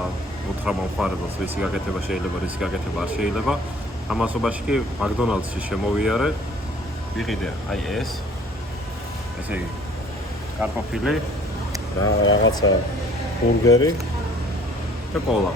უთხრა მომხმარებელს რისი გაკეთება შეიძლება, რისი გაკეთება არ შეიძლება. ამასობაში კი McDonald's-ში შემოვიარე, ვიყიდე აი ეს, ესე იგი, კარტოფილი, რაღაცა ბურგერი და კოლა.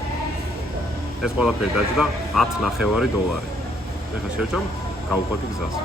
ეს ყველაფერი დაჯდა $10.9. ეხლა შევჭამ, გავუყვები გზას.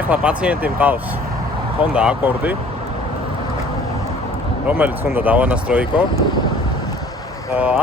ეხლა პაციენტი მყავს Honda Accord-ი, რომელიც უნდა დავანასტროიკო.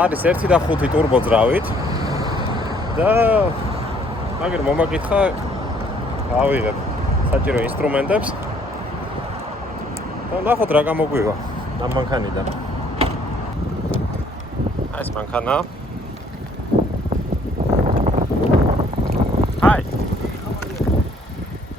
არის 1.5 ტურბოძრავით და მაგრამ მომაკითხა ავიღებ საჭირო ინსტრუმენტებს და ნახოთ რა გამოგვივა ამ მანქანიდან. აი ეს მანქანა. Hi.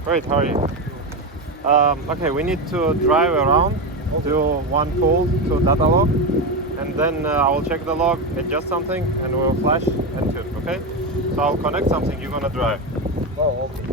Great, how are you? Okay, we need to drive around, do one pull to data log, and then I will check the log, adjust something, and we'll flash and tune, okay? So I'll connect something, you're gonna drive. Oh, okay.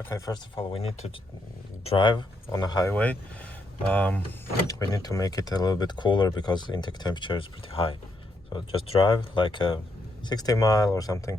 Okay, first of all, we need to drive on the highway. We need to make it a little bit cooler because the intake temperature is pretty high. So just drive like a 60 mile or something.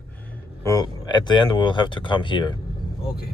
At the end, we'll have to come here. Okay.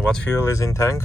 What fuel is in tank?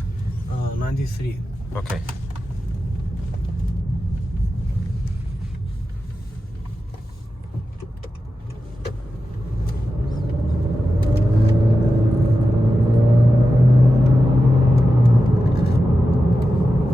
93. Okay.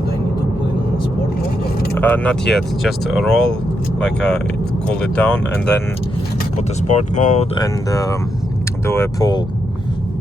Do I need to put it on sport mode? Not yet. Just roll like cool it down, and then put the sport mode and do a pull.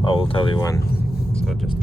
I will tell you when. So just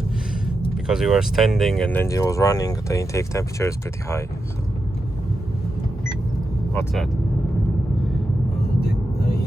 because you are standing and engine was running, the intake temperature is pretty high. So. What's that?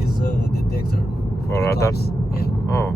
Is a detector. For radar? Yeah. Oh.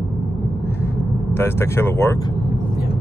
Does it actually work? Yeah.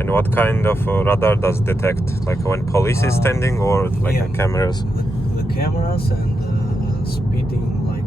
And what kind of radar does it detect? Like when police is standing or like yeah. the cameras? The cameras and speeding like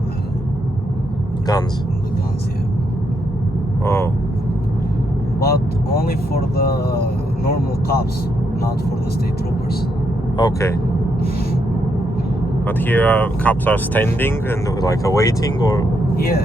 Guns. the guns, yeah. Oh. But only for the normal cops, not for the state troopers. Okay. But here cops are standing and like waiting or? Yeah,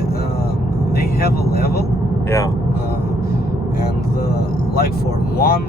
they have a level, Yeah. and like for one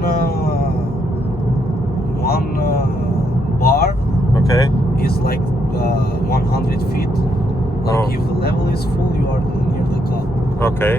bar Okay. is like 100 feet. Like Oh. if the level is full, you are near the cop. Okay.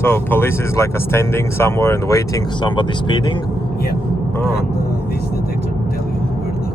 So police is like standing somewhere and waiting somebody speeding? Yeah. Oh. And this detector tell you where the.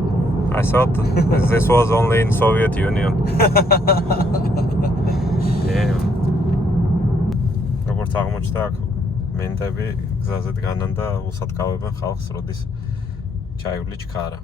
I thought this was only in Soviet Union. Damn. როგორც აღმოჩნდა, აქ მენტები გზაზე დგანან და უსატკავებენ ხალხს, როდის ჩაივლი ჩქარა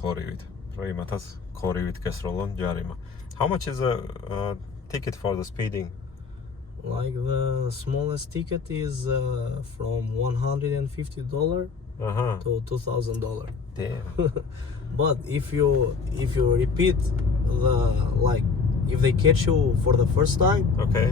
ქორივით, რომ იმათაც ქორივით გესროლონ ჯარიმა. How much is a ticket for the speeding? Like the smallest ticket is from $150 Uh-huh. to $2,000. Damn. But if you repeat if they catch you for the first time, Okay.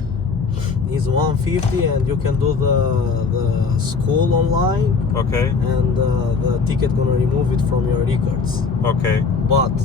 is $150 and you can do the school online, Okay. and the ticket gonna remove it from your records. Okay. But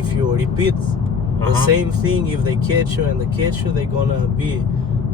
if you repeat the same thing, if they catch you and they catch you, they're gonna be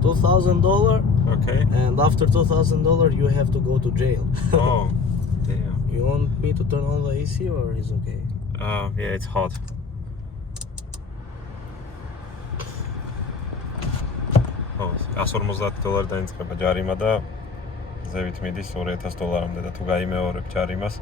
$2,000, Okay. and after $2,000 you have to go to jail. Oh. Damn. You want me to turn on the AC or is okay? Yeah, it's hot. Oh, $150 დაინწყება ჯარიმა და ზევით მიდის $2,000-მდე და თუ გაიმეორებ ჯარიმას,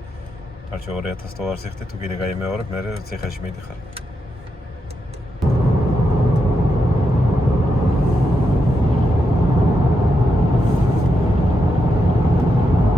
არჩი $2,000 იხდი, თუ კიდე გაიმეორებ, მერე ციხეში მიდიხარ.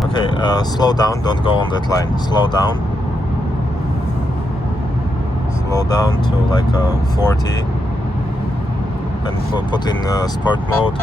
Okay, slow down, don't go on that line. Slow down. Slow down to like 40. and put in sport mode.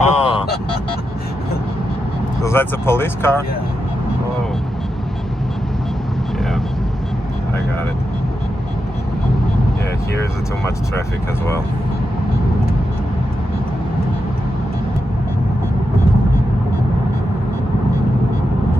Ah. So that's a police car? Yeah. Oh. Yeah, I got it. Yeah, here is too much traffic as well.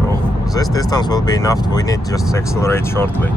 Oh, this distance will be enough. We need just accelerate shortly.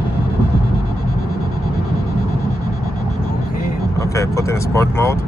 Okay, put in sport mode.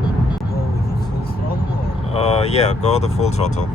Go with the full throttle or? Yeah, go the full throttle.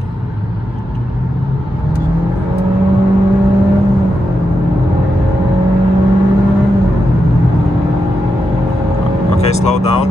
Okay, slow down.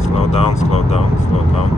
Slow down, slow down, slow down.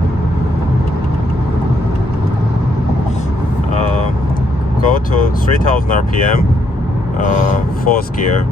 Go to 3000 RPM, fourth gear.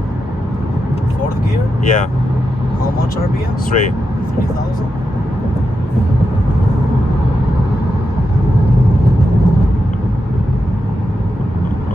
Fourth gear? Yeah, How much RPM? 3. 3,000?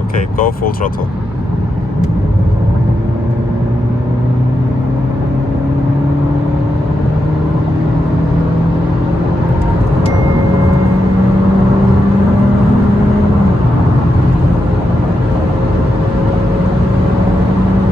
Okay, go full throttle.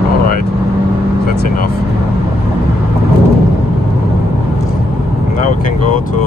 Alright, that's enough. Now we can go to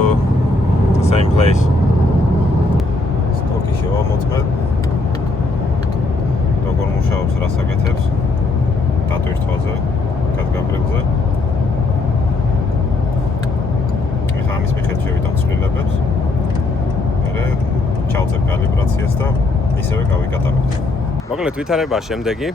the same place. Stoki შევამოწმეთ. როგორ მუშაობს, რას აკეთებს დატვირთვაზე, გაზგაფრილზე. ეხლა ამის მიხედვით შევიდām ცვლილებებს. მერე ჩავწევ კალიბრაციას და ისევე გავიკატავებთ. მოკლედ ვითარება შემდეგი.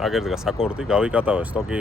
აგერდგა საკორდი, გავიკატავე სტოკი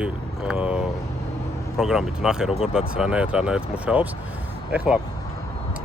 პროგრამით ვნახე როგორ დადის რანაირად მუშაობს. ეხლა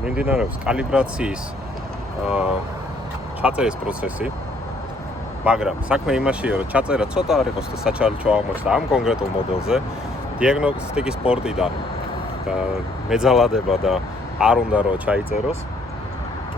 მიმდინარეობს კალიბრაციის ჩაწერის პროცესი. მაგრამ საქმე იმაშია, რომ ჩაწერა ცოტა არ იყოს და საჩალჩო აღმოჩნდა ამ კონკრეტულ მოდელზე დიაგნოსტიკის პორტიდან და მეძალადება და არ უნდა რომ ჩაიწეროს.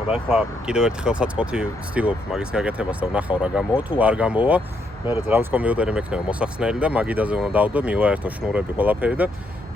და ეხლა კიდევ ერთი ხელსაწყოთი ვცდილობ მაგის გაკეთებას და ვნახავ რა გამოვა, თუ არ გამოვა, მერე ძრავის კომპიუტერი მექნება მოსახსნელი და მაგიდაზე უნდა დავდო, მივაერთო შნურები ყველაფერი და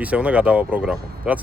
ისე უნდა გადავა პროგრამა. რაც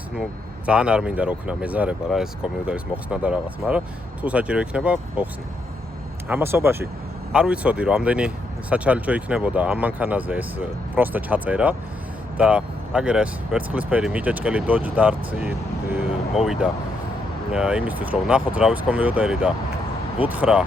ძალიან არ მინდა რომ ქნა მეზარება რა ეს კომპიუტერის მოხსნა და რაღაც, მაგრამ თუ საჭირო იქნება, მოხსნი. ამასობაში არ ვიცოდი რომ ამდენი საჩალჩო იქნებოდა ამ მანქანაზე ეს პროსტა ჩაწერა და აგერ ეს ვერცხლისფერი მიჭეჭკელი Dodge Dart მოვიდა იმისთვის რომ ვნახო ძრავის კომპიუტერი და ვუთხრა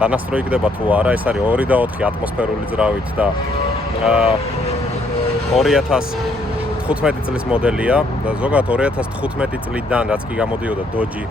დანასტროიკდება თუ არა, ეს არის 2 და 4 ატმოსფერული ძრავით და 2015 წლის მოდელია და ზოგადად 2015 წლიდან რაც კი გამოდიოდა Dodge,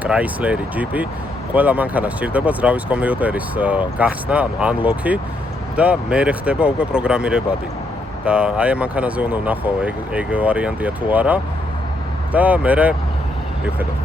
Chrysler, GEP ყველა მანქანას სჭირდება ძრავის კომპიუტერის გახსნა, ანუ unlock-ი და მერე ხდება უკვე პროგრამირებადი. და აი ამ მანქანაზე უნდა ვნახო ეგ ვარიანტია თუ არა და მერე მივხედავ.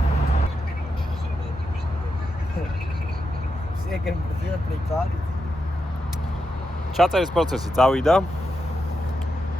ჩაწერის პროცესი წავიდა.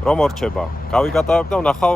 რომ ორჩება, გავიკატავებ და ვნახავ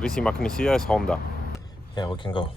რისი მანქანისია ეს Honda. Yeah, we can go.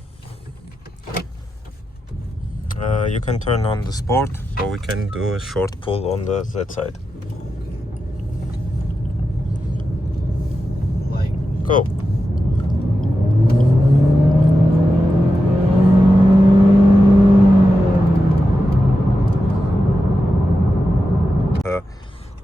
You can turn on the sport, so we can do a short pull on the Z side. Like, Go.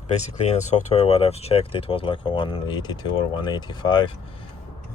Basically in the software what I've checked, it was like a 182 or 185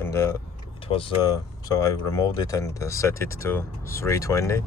and it was so I removed it and set it to 320.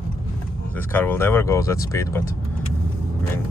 This car will never go that speed, but I mean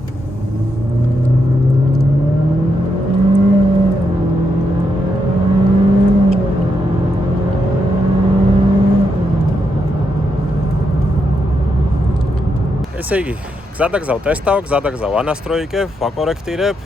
ესე იგი, გზადაგზავ ტესტავ, გზადაგზავ ანასტროიკებ, ვაკორექტირებ,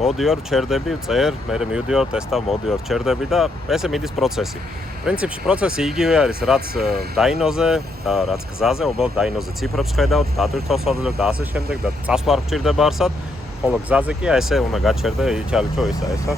მოდიორ ჩერდები, წერ, მერე მივდივარ ტესტავ, მოდიორ ჩერდები და ესე მიდის პროცესი. პრინციპში პროცესი იგივე არის, რაც დაინოზე და რაც გზაზე, უბრალოდ დაინოზე ციფრებს ხედავთ, დატვირთვას ვაძლევთ და ასე შემდეგ და წასვლა არ გჭირდება არსად, ხოლო გზაზე კი ესე უნდა გაჩერდე, იჩალიჩო ესა.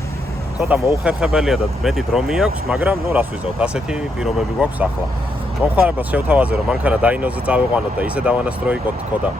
ცოტა მოუხერხებელია და მეტი დრო მიაქვს, მაგრამ ნუ რას ვიზავთ, ასეთი პირობები გვაქვს ახლა. მომხმარებელს შევთავაზე რომ მანქანა დაინოზე წავიყვანოთ და ისე დავანასტროიკოთ თქო და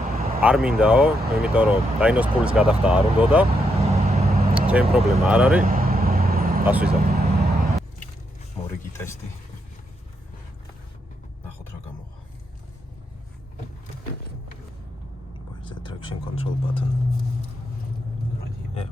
არ მინდაო, იმიტომ რომ დაინოს ფულის გადახდა არ უნდოდა. ჩემი პრობლემა არ არის. გასვიზა. მორიგი ტესტი. ნახოთ რა გამოვა. Where's the traction control button? Right here. Yeah.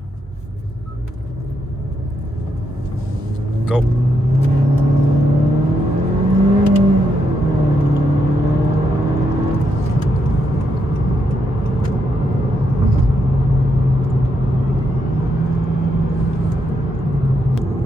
Go.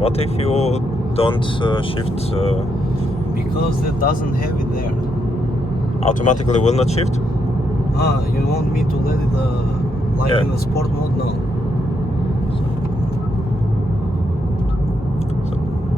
What if you don't shift? Because it doesn't have it there. Automatically will not shift? You want me to let it like Yeah. in the sport mode? No.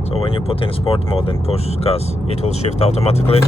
So when you put in sport mode and push gas, it will shift automatically?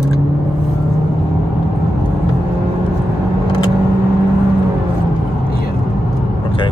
Yeah. Okay.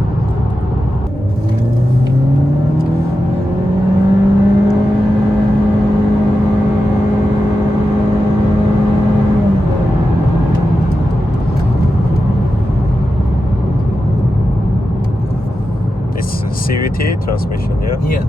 It's CVT transmission, yeah? Yeah.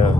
Yeah.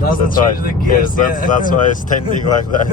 Doesn't change the gears. Yes, that's why it's standing like that.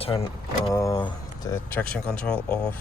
Turn the traction control off.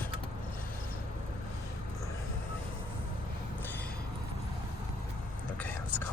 Okay, let's go.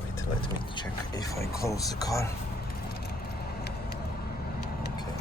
Wait, let me check if I close the car. Okay.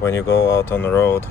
When you go out on the road,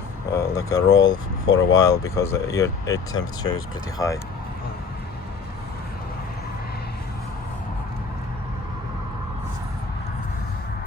like a roll for a while because your air temperature is pretty high.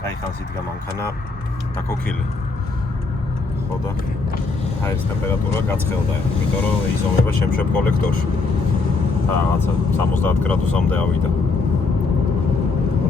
აი ხალხი იდგა მანქანა დაკოქილი. ხო და აირის ტემპერატურა გაცხელდა, იმიტომ რომ იზომება შემშვებ კოლექტორში. რაღაცა 70 გრადუსამდე ავიდა.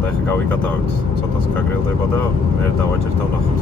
და ეხლა გავიკატავთ, ცოტას გაგრელდება და მე დავაჭერთ და ვნახოთ.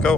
Go.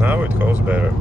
Now it goes better.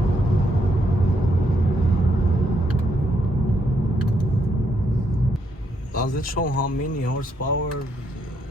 Does it show how many horsepower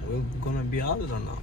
will gonna be added or not?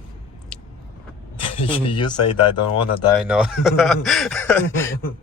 You said I don't want a dyno.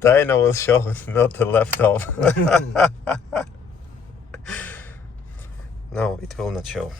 Dyno will show, not the left off. No, it will not show.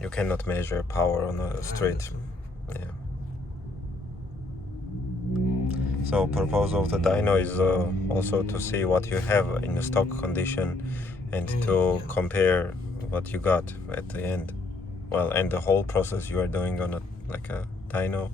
You cannot measure power on a street. Yeah. So purpose of the dyno is also to see what you have in the stock condition and to compare what you got at the end. Well, and the whole process you are doing on a dyno,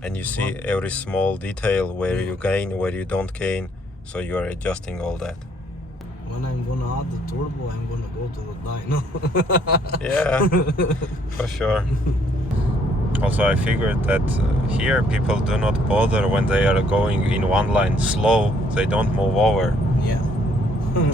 and you see every small detail where you gain, where you don't gain, so you are adjusting all that. When I'm gonna add the turbo, I'm gonna go to the dyno. Yeah, for sure. Also, I figured that here people do not bother when they are going in one line slow, they don't move over. Yeah.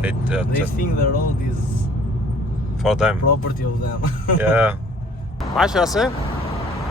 They just think the road is for them. property of them. Yeah. მაშ ასე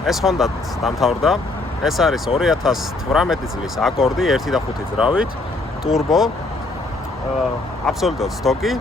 ეს Honda დამთავრდა. ეს არის 2018 წლის აკორდი 1.5 ძრავით, turbo, აბსოლუტურად სტოკი,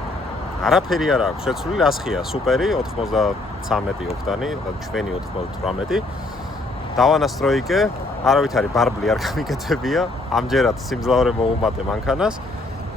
არაფერი არ აქვს შეცვლილი, ასხია, სუპერი 93 ოქტანი, ჩვენი 98. დავანასტროიკე, არავით არის Burble არ გამიკეთებია, ამჯერად სიმძლავრე მოუმატე მანქანას.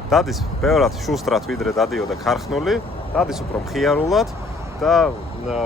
დადის ბევრად შუსტრად ვიდრე დადიოდა ქარხნული, დადის უფრო მხიარულად. და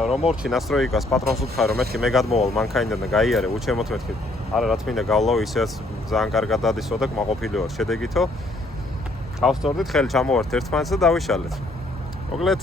რომ ორჩი ნასტროიკას პატრონს უთხრა რომ მეთქი მე გადმოვალ მანქანიდან და გაიარე უჩემოთ მეთქი არა რა თქმა უნდა გავლავ ისეც ძალიან კარგად დადისო და კმაყოფილი ვარ შედეგითო გავსწორდით ხელი ჩამოვართ ერთმანეთს და დავიშალეთ მოკლედ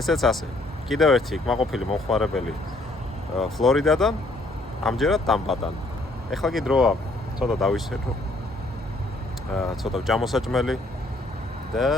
ესეც ასე კიდევ ერთი კმაყოფილი მომხმარებელი ფლორიდადან ამჯერად ტამპადან ეხლა კი დროა ცოტა დავისვერო ცოტა ჯამოსაჭმელი და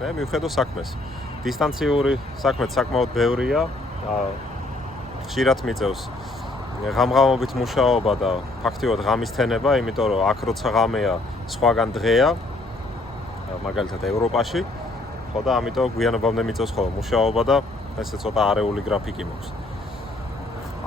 მე მივხედო საქმეს დისტანციური საქმეც საკმაოდ ბევრია ხშირად მიწევს ღამღამობით მუშაობა და ფაქტიურად ღამის თენება იმიტომ რომ აქ როცა ღამეა სხვაგან დღეა მაგალითად ევროპაში ხო და ამიტომ გვიანობამდე მიწევს ხოლმე მუშაობა და ესე ცოტა არეული გრაფიკი მაქვს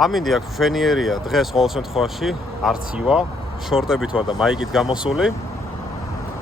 ამინდი აქ მშვენიერია დღეს ყოველ შემთხვევაში არც ივა შორტებით ვარ და მაიკით გამოსული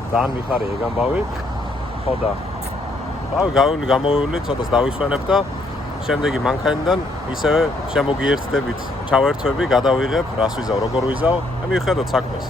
ძალიან მიხარია ეგ ამბავი ხო და გამოვივლი ცოტას დავისვენებ და შემდეგი მანქანიდან ისევე შემოგიერთდებით ჩავერთვები გადავიღებ რას ვიზავ როგორ ვიზავ და მივხედოთ საქმეს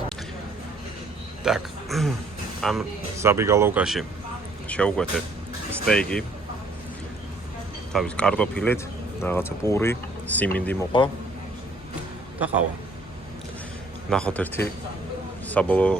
так ამ საბიგალოვკაში შევუკვეთე სტეიკი თავის კარტოფილით რაღაცა პური სიმინდი მოყვა და ხავა ნახოთ ერთი საბოლოო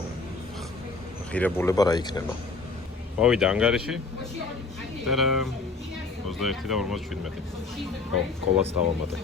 ღირებულება რა იქნება მოვიდა ანგარიში და 21 და 57 ხო კოლას დავამატე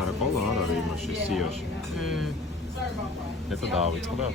არა კოლა არ არის იმაში სიაში ეტა დავიწყდა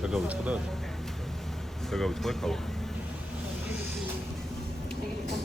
და გავიწყდა კოლა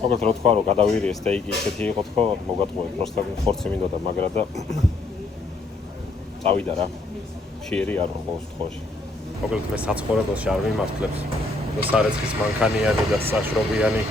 მოგეთ რო თქვა რომ გადავირიე სტეიკი ისეთი იყო თქო მოგატყუე პროსტა ხორცი მინდოდა მაგრა და წავიდა რა შეერი არ ყოველ შემთხვევაში მოგეთ მე საცხოვრებელში არ მიმართლებს და სარეცხის მანქანიანი და საშრობიანი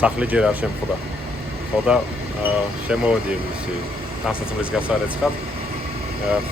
სახლი ჯერ არ შემხვდა ხო და შემოვედი ისი განსაცმლის გასარეცხად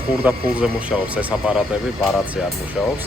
ხურდა ფულზე მუშაობს ეს აპარატები ბარათზე არ მუშაობს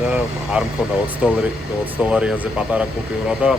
და არ მქონდა $20 პატარა კუპიურა და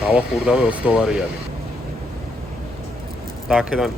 დავახურდავე $20 და აქედან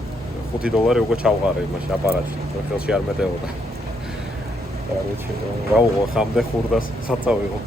$5 უკვე ჩავყარე იმაში აპარატში ხელში არ მეტეოდა გაუღო ხამდე ხურდას საწავიღო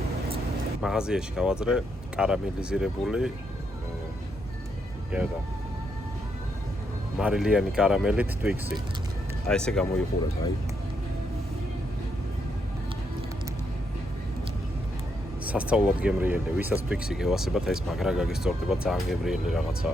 მაღაზიაში გავაძრე კარამელიზირებული და მარილიანი კარამელით ტვიქსი აი ესე გამოიყურებ აი სასწაულად გემრიელი ვისაც ტვიქსი გევასებათ ეს მაგრა გაგისწორდება ძალიან გემრიელი რაღაცა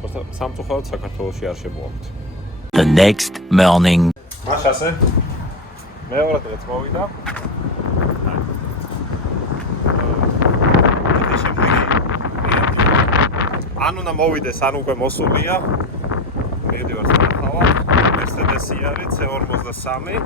просто სამწუხაროდ საქართველოში არ შემოაქვთ The next morning მაშასე მეორე დღეც მოვიდა ან უნდა მოვიდეს ან უკვე მოსულია მივდივარ ხავა Mercedes-ი არის C43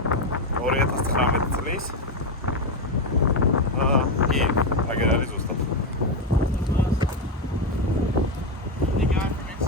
2019 წლის კი აგერ არის ზუსტად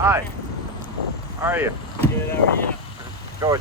Hi how are you Good, how are you? Good,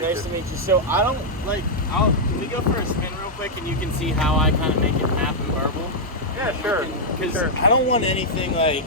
nice to meet you. So I don't like. Can we go for a spin real quick, and you can see how I kind of make it map in Burble? Yeah, sure. Because I don't want anything like,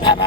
like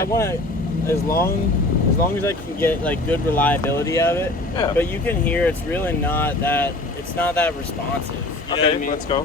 I want as long as I can get like good reliability of it. Yeah. But you can hear it's really not that. It's not that responsive. You know what I mean? Let's go.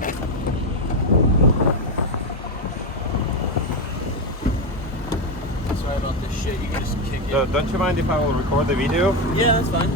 Sorry about this shit. You can just kick it. Don't you mind if I will record the video? Yeah, that's fine.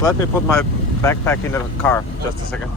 Let me put my backpack in the car. Just a second.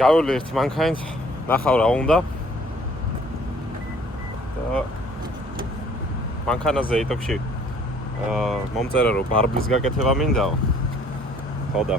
გავული ერთი მანქანით, ნახავ რა უნდა. და მანქანაზე იტოქში მომწერა რომ ბარბლის გაკეთება მინდაო. ხო და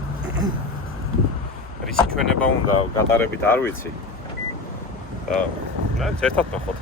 რისი ჩვენება უნდა გატარებით არ ვიცი. და ერთად ნახოთ.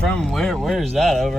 From where is that over?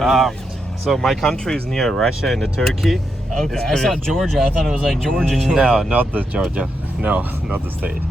So my country is near Russia and Turkey. Okay, I saw Georgia. I thought it was like Georgia. No, not the Georgia. No, not the state.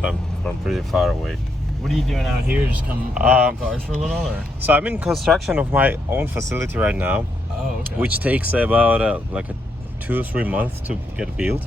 So I'm pretty far away. What are you doing out here? Just come cars for a little, or? So I'm in construction of my own facility right now, Oh, okay. which takes about like 2-3 months to get built.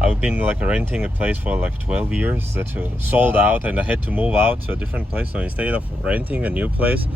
I've been like renting a place for like 12 years that sold out, and I had to move out to a different place. So instead of renting a new place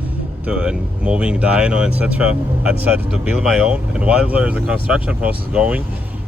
and moving dyno, etc., I decided to build my own. And while there is a construction process going,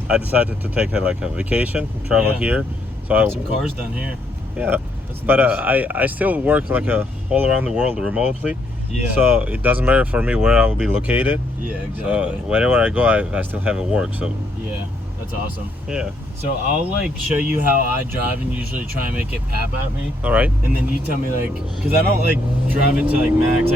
I decided to take a vacation, travel here. So Get some cars done here. Yeah, That's but nice. I still work like all around the world remotely. Yeah. So it doesn't matter for me where I will be located. Yeah, exactly. So wherever I go, I still have a work. So Yeah, that's awesome. yeah. So I'll like show you how I drive and usually try and make it pap at me. All right. And then you tell me like, cause I don't like drive it to like max. I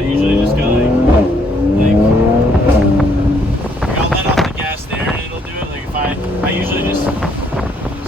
usually just go like I'll let off the gas there and it'll do it. Like if I usually just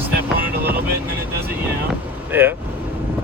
step on it a little bit and then it does it, you know. Yeah.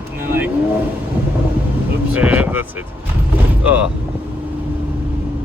And then like, oops. Yeah, that's it. Oh.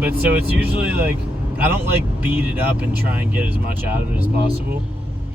But so it's usually like I don't like beat it up and try and get as much out of it as possible.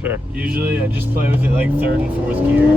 Sure. Usually I just play with it like 3rd and 4th gear.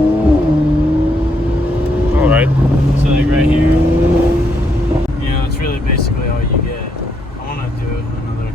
All right. So like right here, you know, it's really basically all you get. I want to do another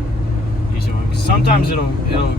decent one. 'Cause sometimes it'll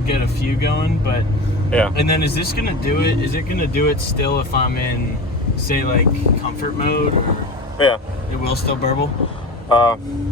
get a few going, but Yeah. and then is this gonna do it? Is it gonna do it still if I'm in, say, like comfort mode, or Yeah. it will still burble?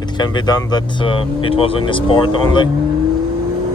It can be done that it was in the sport only.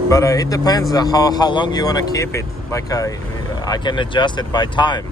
But it depends how long you want to keep it. Like I can adjust it by time.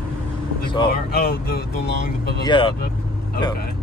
The So- car? Oh, the long. Yeah. Okay.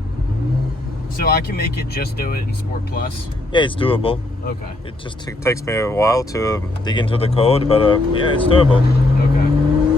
So I can make it just do it in Sport Plus. Yeah, it's doable. Okay. It just takes me a while to dig into the code, but yeah, it's doable. Okay.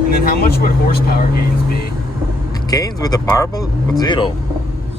And then how much would horsepower gains be? Gains with the Burble with 0.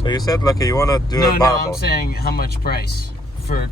So you said like you want to do a No, Burble. I'm saying how much price for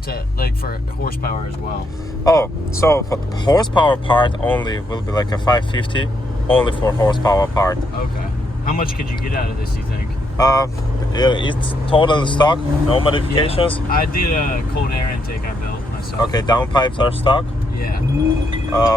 horsepower as well. Oh, so for the horsepower part only will be like a 550, only for horsepower part. Okay. How much could you get out of this, you think? Yeah, it's total stock, no modifications. I did a cold air intake I built myself. Okay, downpipes are stock. Yeah.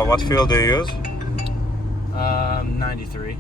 What fuel do you use? 93.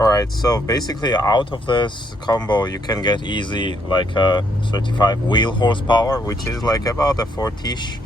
Alright, so basically out of this combo you can get easy like a 35 wheel horsepower, which is like about a 40-ish,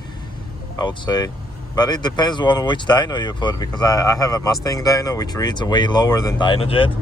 I would say. But it depends on which dyno you put, because I have a Mustang dyno which reads way lower than DynoJet.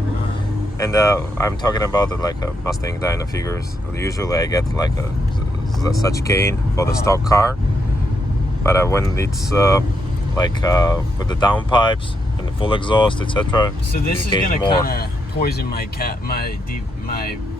And I'm talking about like a Mustang dyno figures. Usually I get like such gain for the stock car. But when it's with the downpipes and the full exhaust, etc. So this is gonna more. kind of poison my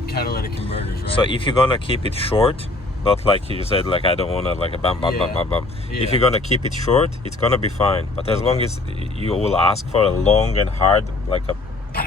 catalytic converters, right? So if you're gonna keep it short, not like you said, like I don't wanna like a bam bam bam bam bam. Yeah. If you're gonna keep it short, it's gonna be fine. But as long as you will ask for a long and hard, like a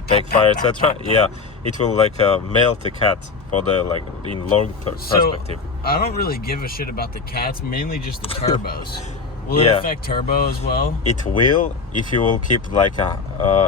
backfire, etc. Yeah, it will like melt the cat for the like in long perspective. I don't really give a shit about the cats, mainly just the turbos. Will it Yeah. affect turbo as well? It will if you will keep like a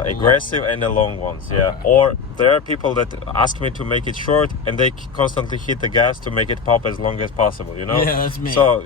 aggressive and the long ones, yeah. Okay. Or there are people that ask me to make it short and they constantly hit the gas to make it pop as long as possible, you know. Yeah, that's me. So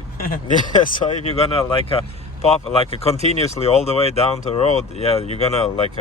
yeah, so if you're gonna like pop like continuously all the way down the road, yeah, you're gonna like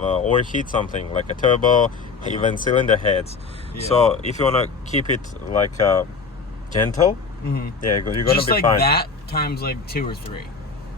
overheat something like a turbo, even cylinder heads. Yeah. So if you wanna keep it like gentle, yeah, you're gonna Just be like fine. that times like 2 or 3.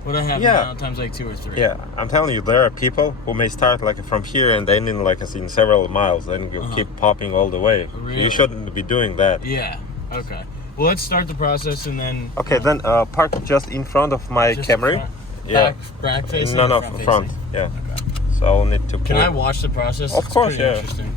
What I have Yeah. now times like 2 or 3. Yeah, I'm telling you, there are people who may start like from here and end in like in several miles, and you keep popping all the way. Really? You shouldn't be doing that. Yeah. Okay. Well, let's start the process and then. Okay, then park just in front of my Just Camry. front- Yeah. Back facing. No, or no, front front. facing? Yeah. Okay. So I'll need to. Can pull. I watch the process? Of It's course, pretty yeah. Interesting.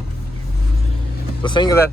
The thing is that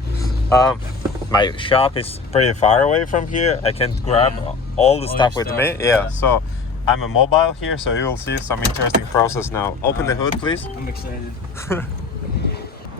my shop is pretty far away from here. I can't grab all the All stuff your with stuff, me. yeah. Yeah, so I'm a mobile here, so you will see some interesting process now. Open the hood, please. I'm excited.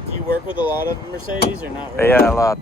Do you work with a lot of Mercedes or not really? Yeah, a lot.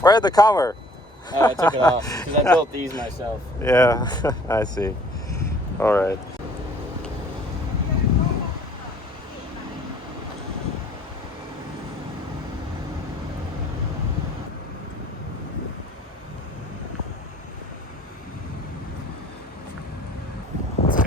Where the cover? Oh, I took it off because I built these myself. Yeah, I see. All right.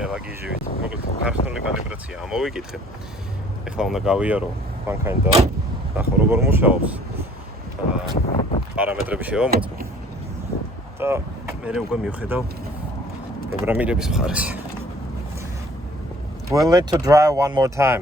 ეხლა გიჟივით. მოკლედ ქართული კალიბრაცია ამოვიკითხე. ეხლა უნდა გავიარო მანქანა და ნახო როგორ მუშაობს. პარამეტრები შევამოწმო. და მე უკვე მივხედავ პროგრამირების მხარეს. We'll need to drive one more time.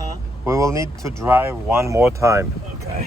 Huh? We will need to drive one more time. Okay.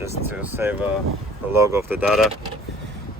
Just to save a log of the data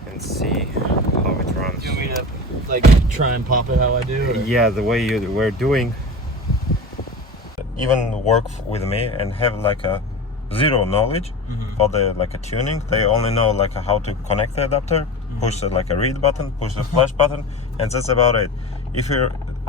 and see how it runs. Do you want me to like try and pop it how I do? Or? Yeah, the way you were doing. Even work with me and have like a zero knowledge for the like a tuning. They only know like how to connect the adapter, push the, like a read button, push the flash button, and that's about it. If you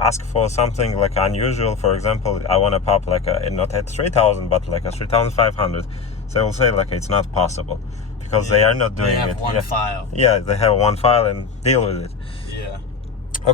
ask for something like unusual, for example, I want to pop like a not at 3000 but like a 3500, they will say like it's not possible because they are not doing They have it. one file. Yeah, they have one file and deal with it. Yeah.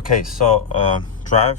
Okay, so drive.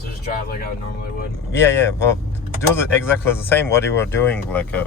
So just drive like I normally would. Yeah. Well, do exactly the same what you were doing like a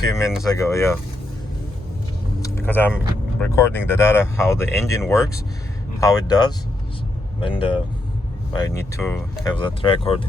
few minutes ago. Yeah. Because I'm recording the data how the engine works, how it does, and I need to have that record.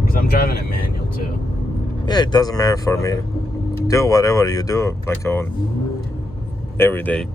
Because I'm driving it manual too. Yeah, it doesn't matter for me. Do whatever you do, like on every day.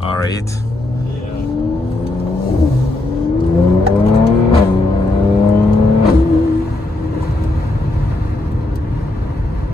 All right.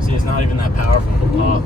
See, it's not even that powerful to pop.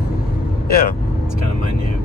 Yeah. It's kind of minute.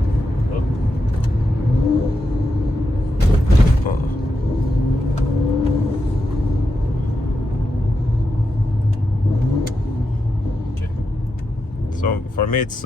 So for me, it's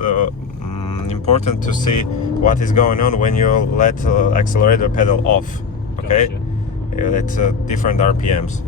important to see what is going on when you let accelerator pedal off. Okay, Gotcha. It's different RPMs.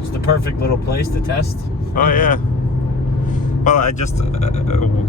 It's the perfect little place to test. Oh yeah. Well, I just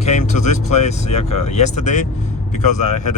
came to this place yesterday because I had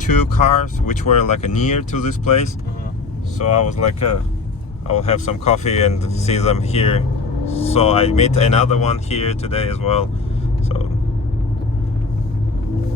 two cars which were like near to this place. So I was like, I will have some coffee and see them here. So I met another one here today as well. So,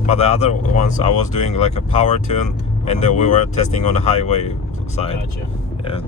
but the other ones I was doing like a power tune, and we were testing on the highway side. Gotcha. Yeah.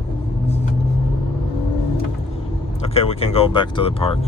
Okay, we can go back to the park.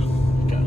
Okay.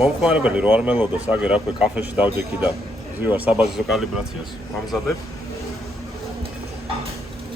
მომხმარებელი რო არ მელოდოს, აგერ აქვე კაფეში დავჯექი და ზივარ საბაზისო კალიბრაციას ამზადებ.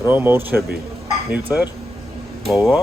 რომ მორჩები, მივწერ, მოვა,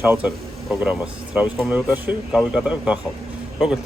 ჩავწერ პროგრამას ძრავის კომპიუტერში, გავიკატავებ, ნახავთ. როგორც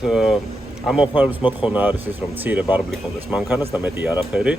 ამ მომხმარებლის მოთხოვნა არის ის, რომ მცირე ბარბლი ჰქონდეს მანქანას და მეტი არაფერი.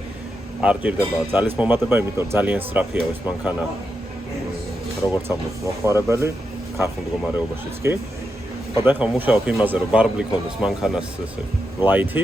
არ ჭირდება ძალის მომატება, იმიტომ რომ ძალიან სწრაფია ეს მანქანა. როგორც ამბობს მომხმარებელი, ქარხულ მდგომარეობაშიც კი. ხოდა ახლა მუშაობ იმაზე, რომ ბარბლი ჰქონდეს მანქანას ესე ლაითი,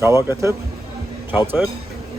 გავაკეთებ, ჩავწერ,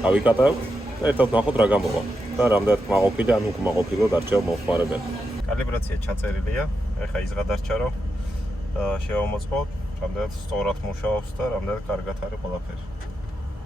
გავიკატავებ და ერთად ნახოთ რა გამოვა. და რამდენად კმაყოფილი ან უკმაყოფილო დარჩევა მომხმარებელი. კალიბრაცია ჩაწერილია, ეხლა ის გადარჩა რომ შევამოწმოთ, რამდენად სწორად მუშაობს და რამდენად კარგად არის ყველაფერი.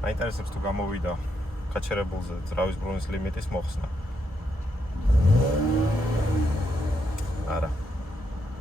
მაინტერესებს თუ გამოვიდა გაჩერებულზე ძრავის ბრუნის ლიმიტის მოხსნა. არა.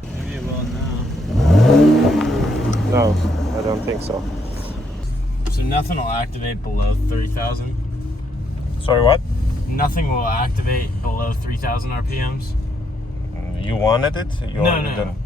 Maybe it will now. No, I don't think so. So nothing will activate below 3,000? Sorry, what? Nothing will activate below 3,000 RPMs? You wanted it? You No, already no. done.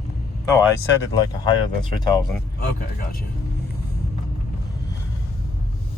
No, I said it like higher than 3,000. Okay, gotcha.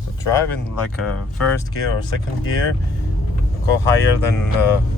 So drive in like a first gear or second gear, go higher than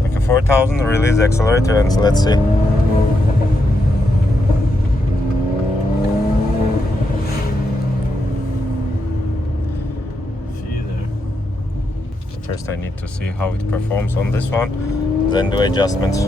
like a 4,000, release the accelerator and let's see. First I need to see how it performs on this one, then do adjustments.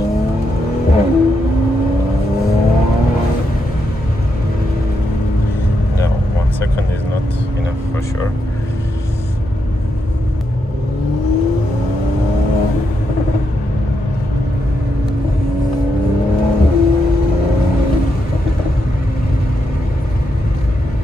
No, 1 second is not enough for sure.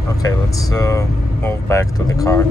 Okay, let's move back to the car.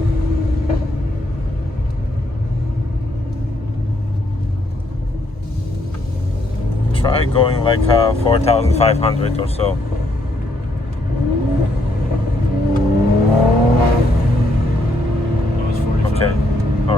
Try going like 4,500 or so.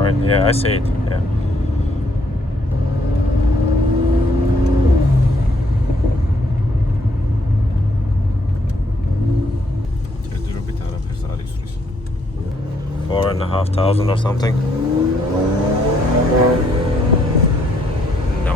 Alright, yeah, I see it. Yeah. $4,500 or something. No.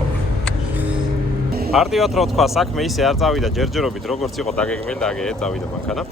Არტივად რო თქვა, საქმე ისე არ წავიდა ჯერჯერობით, როგორც იყო დაგეგმილი და ეწავიდა მანქანა.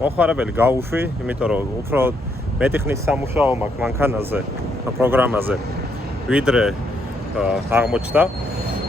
მოხარებელი გაუშვი, იმიტომ რომ უფრო მეტი ხნის სამუშაო მაქვს მანქანაზე, პროგრამაზე, ვიდრე აღმოჩნდა.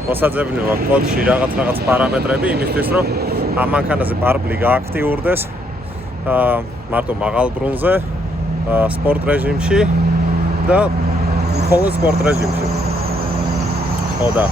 მოსაძებნია კოდში რაღაც პარამეტრები იმისთვის, რომ ამ მანქანაზე Burble გააქტიურდეს მარტო მაღალ ბრუნზე, სპორტ რეჟიმში და მხოლოდ სპორტ რეჟიმში. ხო და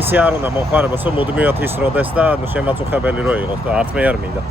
ისე არ უნდა მოხარებას, რომ მუდმივად ისროდეს და შემაწუხებელი რო იყოს და არც მე არ მინდა.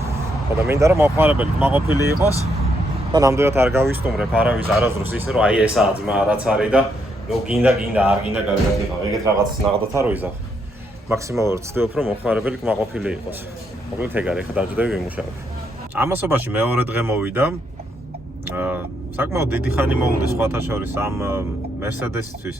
ხო და მინდა რომ მოხარებელი კმაყოფილი იყოს და ნამდვილად არ გავისტუმრებ არავის არასდროს ისე რომ აი ესაა ძმა რაც არის და ნუ გინდა არ გინდა კარგად იყავ. ეგეთ რაღაცას ნაღდათ არ ვიზავ. მაქსიმალურად ვცდილობ რომ მოხარებელი კმაყოფილი იყოს. მოკლედ ეგ არის, ხა დაждები ვიმუშავებ. ამასობაში მეორე დღე მოვიდა. საკმაოდ დიდი ხანი მოუნდა სხვათა შორის ამ Mercedes-ისთვის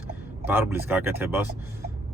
Burble-ის გაკეთებას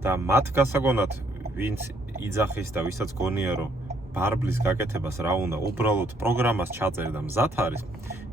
და მათ გასაგონად ვინც იძახის და ვისაც გონია რომ Burble-ის გაკეთებას რა უნდა უბრალოდ პროგრამას ჩაწერდა მზად არის,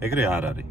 ეგრე არ არის.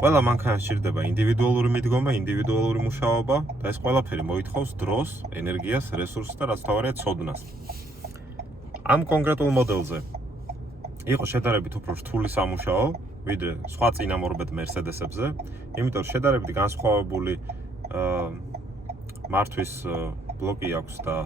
ყველა მანქანას სჭირდება ინდივიდუალური მიდგომა, ინდივიდუალური მუშაობა და ეს ყველაფერი მოითხოვს დროს, ენერგიას, რესურსს და რაც თავარია ცოდნას. ამ კონკრეტულ მოდელზე იყო შედარებით უფრო რთული სამუშაო, ვიდრე სხვა წინამორბედ Mercedes-ებზე, იმიტომ რომ შედარებით განსხვავებული მართვის ბლოკი აქვს და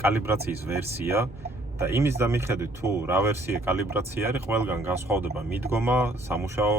კალიბრაციის ვერსია და იმის და მიხედვით თუ რა ვერსია კალიბრაცია არის, ყველგან განსხვავდება მიდგომა, სამუშაო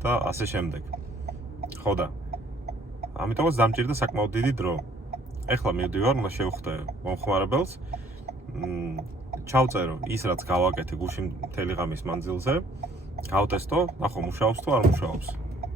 და ასე შემდეგ. ხო და ამიტომაც დამჭირდა საკმაოდ დიდი დრო. ეხლა მივდივარ, უნდა შევხვდე მომხმარებელს. ჩავწერო ის რაც გავაკეთე გუშინ მთელი ღამის მანძილზე, გავტესტო, ნახო მუშაობს თუ არ მუშაობს.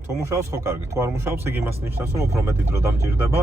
თუ მუშაობს, ხო კარგი, თუ არ მუშაობს, ეგ იმას ნიშნავს, რომ უფრო მეტი დრო დამჭირდება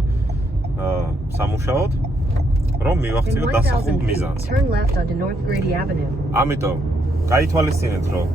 სამუშაოდ, რომ მივახციო დასახულ მიზანს. ამიტომ გაითვალისწინეთ, რომ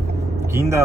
გინდა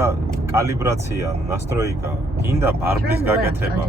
კალიბრაცია, ნასტროიკა, გინდა Burble-ის გაკეთება,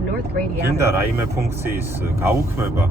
გინდა რაიმე ფუნქციის გაუქმება,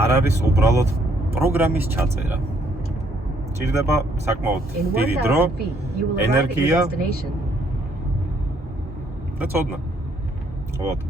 არ არის უბრალოდ პროგრამის ჩაწერა. ჭირდება საკმაოდ დიდი დრო, ენერგია და ცოდნა. Вот.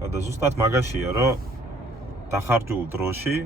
და ზუსტად მაგაშია, რომ დახარჯულ დროში,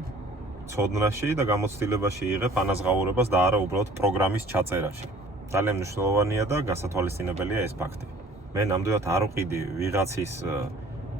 ცოდნაში და გამოცდილებაში იღებ ანაზღაურებას და არა უბრალოდ პროგრამის ჩაწერაში. ძალიან მნიშვნელოვანია და გასათვალისწინებელია ეს ფაქტი. მე ნამდვილად არ ვყიდი ვიღაცის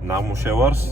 ნამუშევარს,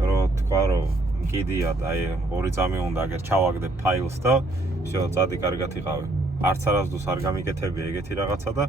რომ თქვა რომ კიდია და აი 2 წამი უნდა აგერ ჩავაგდებ ფაილს და всё, წადი კარგად იყავი. არც არასდროს არ გამიკეთები ეგეთი რაღაცა და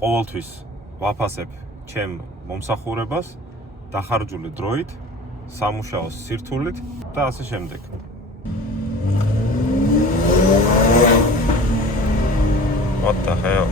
ყოველთვის ვაფასებ ჩემ მომსახურებას დახარჯული დროით, სამუშაოს სირთულით და ასე შემდეგ. What the hell?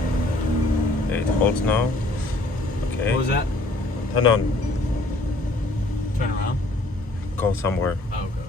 It holds now. Okay. What was that? Turn on. Turn around. Go somewhere. Oh, okay.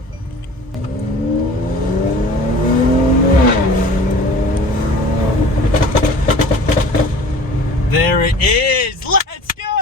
There it is! Let's go!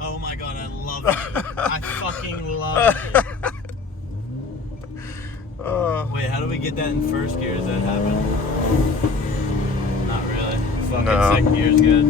Oh my god, I love it. I fucking love it. Wait, how do we get that in first gear? Does that happen? Not really. Fucking No. second gear is good.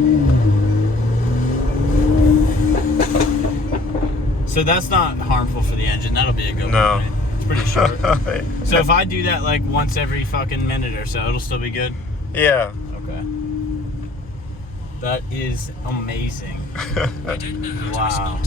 So that's not harmful for the engine. That'll be a good No. one, right? It's pretty short. So if I do that like once every fucking minute or so, it'll still be good? Yeah. Okay. That is amazing. Wow.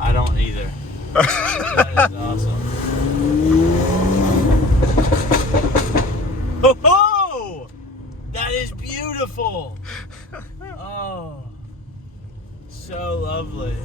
I don't either. That is awesome. Oh, that is beautiful. Oh, so lovely.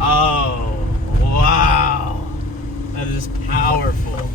Oh, wow. That is powerful.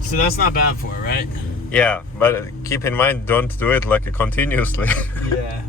So that's not bad for it, right? Yeah, but keep in mind, don't do it like continuously. Yeah.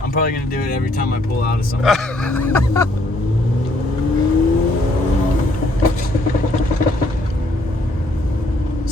I'm probably gonna do it every time I pull out of something.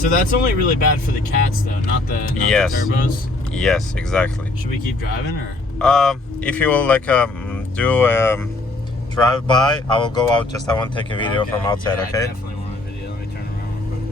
So that's only really bad for the cats, though, not the Yes. the turbos. Yes, exactly. Should we keep driving or? If you will like do drive by, I will go out. Just I want to take a video Okay, from outside. yeah, Okay. I definitely want a video. Let me turn around real quick.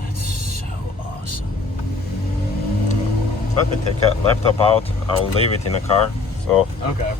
That's so awesome. Let me take a laptop out. I'll leave it in the car. So Okay.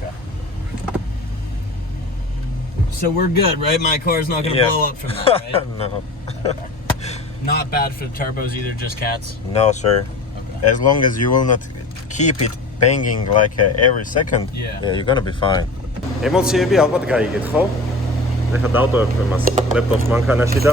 So we're good, right? My car's not gonna Yeah. blow up from that, right? no, Not bad for the turbos either, just cats. no, sir. Okay. As long as you will not keep it banging like every second, Yeah. you're gonna be fine. ემოციები ალბათ გაიგეთ, ხო? ეხლა დავტოვებ მას ლეპტოპს მანქანაში და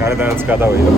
გარედანაც გადავიდო.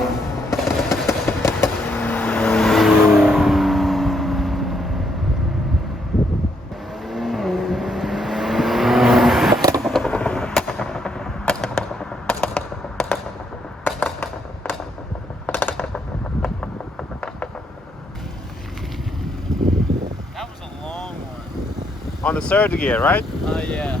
That was a long one. On the third gear, right? Yeah.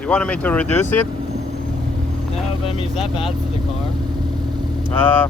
You wanted me to reduce it? No, but I mean, is that bad for the car?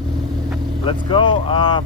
Let's go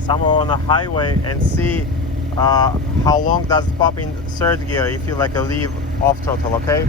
somewhere on a highway and see how long does it pop in third gear if you like leave off throttle, okay?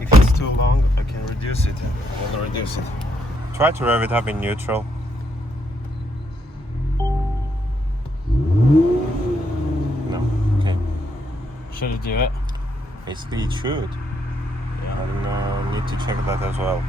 If it's too long, I can reduce it. I'll reduce it. Try to rev it up in neutral. No, okay. Should it do it? Basically it should. Yeah. And need to check that as well.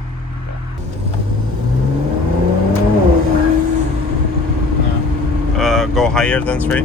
No. Go higher than 3.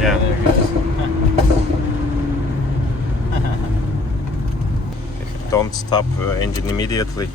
Yeah. There it goes. Don't stop engine immediately.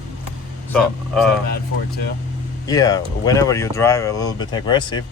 Is So, that bad for it too? yeah, whenever you drive a little bit aggressive,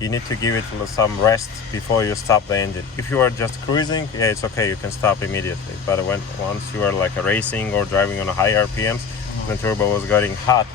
you need to give it some rest before you stop the engine. If you are just cruising, yeah, it's okay, you can stop immediately. But once you are like racing or driving on a high RPMs, when turbo was getting hot,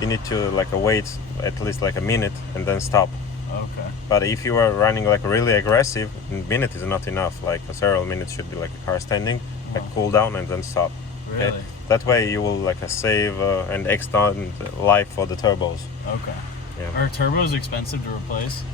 you need to like wait at least like a minute and then stop. Okay. But if you are running like really aggressive, a minute is not enough. Like several minutes should be like a car standing, like cool down and then stop. Really? That way you will like save and extend life for the turbos. Okay. Yeah. Are turbos expensive to replace?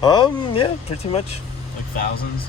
Yeah, pretty much. Like thousands?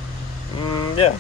Yeah.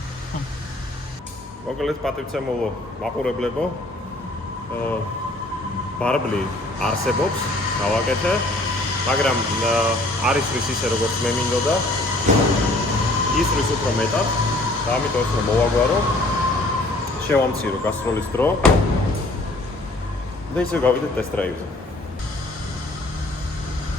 მოგლეთ პატივცემულო მაყურებლებო. Burble არსებობს, გავაკეთე, მაგრამ არის რის ისე როგორც მე მინდოდა. ის რის უფრო მეტად, და ამიტომ ეს მოვაგვარო. შევამცირო გასროლის დრო. და ისე გავიდეთ ტესტ დრაივზე.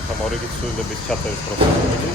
ეხლა მორიგით სულების ჩაწერის პროცესი.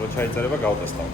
რო ჩაიწერება გავტესტავ.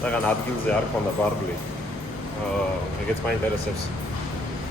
საგან ადგილზე არ ქონდა Burble. ეგეც მაინტერესებს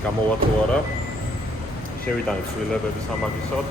გამოვა თუ არა. შევიტანეთ სულებები სამაგისოდ.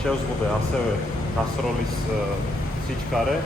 შევზღუდე ასევე გასროლის სიჩქარე.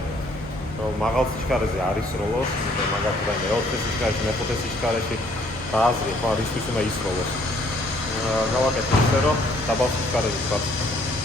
მაღალ სიჩქარეზე არ ისროლოს, მაგალითად მე 4 სიჩქარეში, მე 5 სიჩქარეში აზრი ხო რისთვის უნდა ისროლოს. გავაკეთე ისე რომ დაბალ სიჩქარეზე თქვა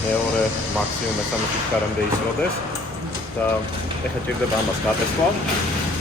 მეორე მაქსიმუმ მესამე სიჩქარემდე ისროდეს და ეხლა ჭირდება ამას გატესტვა,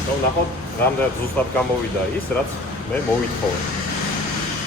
რომ ნახოთ რამდენად ზუსტად გამოვიდა ის, რაც მე მოვითხოვე.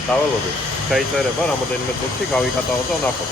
დაველოდოთ, ჩაიწერება რამოდენიმე წუთში გავიკატავო და ნახოთ.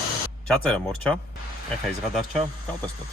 ჩაწერა მორჩა, ეხლა ის რა დარჩა, გავტესტოთ.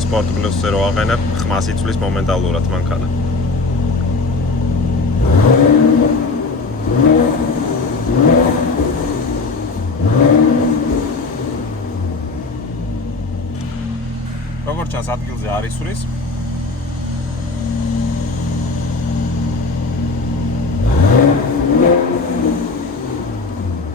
Sport Plus-ზე რო აღენებ, ხმას იცვლის მომენტალურად მანქანა. როგორც ჩანს ადგილზე არ ისვრის.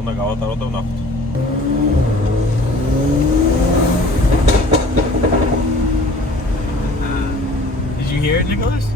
უნდა გავატარო და ვნახოთ. Did you hear it, Nicholas?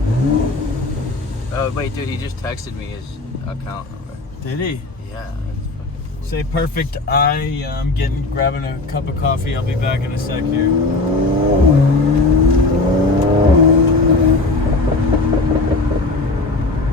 Oh wait, dude, he just texted me his account number. Did he? Yeah, that's fucking. Say perfect. I'm grabbing a cup of coffee. I'll be back in a sec here.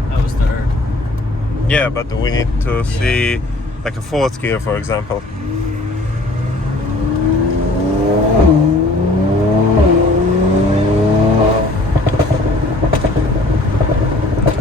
That was third. Yeah, but we need to see like a fourth gear, for example.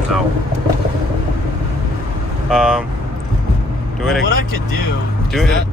No. Do it. What I could do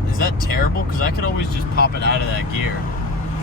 is that terrible? Because I could always just pop it out of that gear.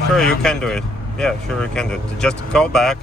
Sure, you can do it. Yeah, sure, you can do it. Just go back,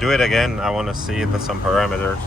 do it again. I want to see some parameters.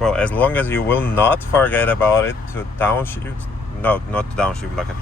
Well, as long as you will not forget about it to downshift. No, not to downshift, like a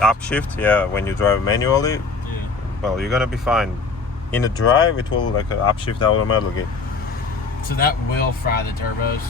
upshift. Yeah, when you drive manually. Yeah. Well, you're gonna be fine. In a drive, it will like upshift automatically. So that will fry the turbos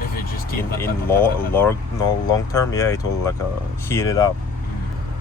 if it just keeps in long term, yeah, it will like heat it up.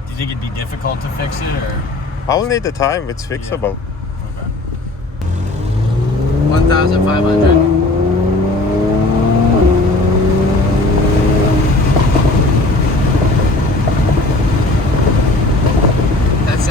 Do you think it'd be difficult to fix it, or? I'll need the time. It's fixable. Okay. 1,500.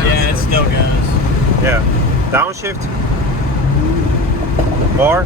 Yeah, it still goes. Yeah. Downshift. More.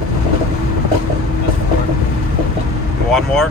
That's 4. One more.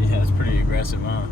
Yeah, it's pretty aggressive, huh?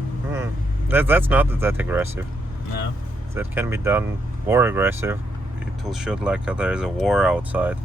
That's not that aggressive. No. That can be done more aggressive. It will shoot like there is a war outside.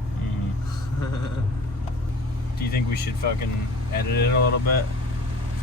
Do you think we should fucking edit it a little bit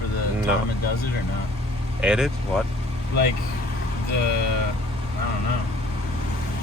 for the time it does it, or not? Edit? What? Like I don't know.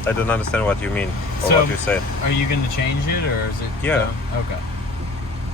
I don't understand what you mean or what you said. Are you going to change it, or is it? Yeah. Okay.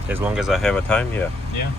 As long as I have a time, yeah. Yeah.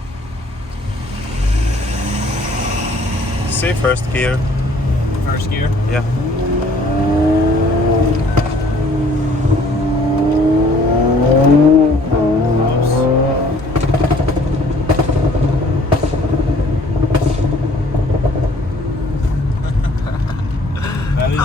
See, first gear. First gear. Yeah. That is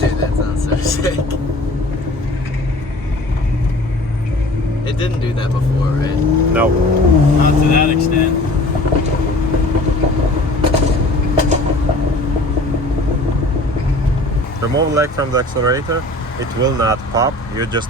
Dude, that sounds so sick. It didn't do that before, right? No. not to that extent. Remove leg from the accelerator. It will not pop. You just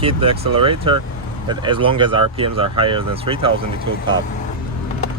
hit the accelerator, and as long as RPMs are higher than 3000, it will pop.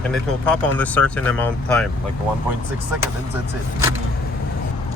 And it will pop on this certain amount of time, like 1.6 seconds, and that's it.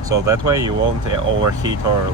So that way you won't overheat or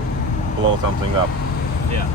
blow something up. Yeah.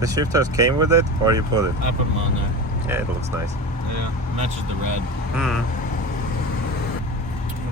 The shifters came with it, or you put it? I put them on there. Yeah, it looks nice. Yeah, matches the red. I'm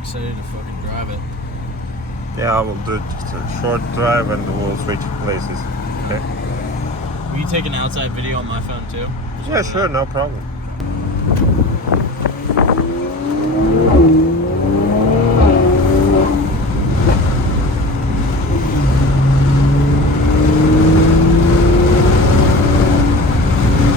excited to fucking drive it. Yeah, I will do just a short drive and we'll switch places. Okay. Will you take an outside video on my phone too? Yeah, sure, no problem.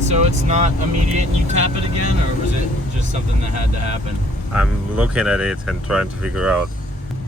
So it's not immediate and you tap it again, or was it just something that had to happen? I'm looking at it and trying to figure out.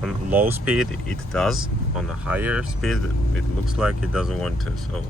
On low speed it does, on a higher speed it looks like it doesn't want to, so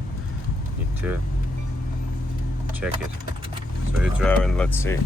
need to check it. So you drive and let's see.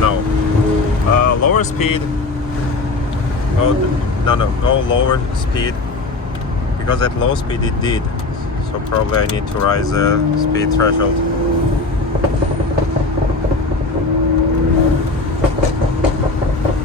No. Lower speed. Oh, no lower speed. Because at low speed it did, so probably I need to raise the speed threshold.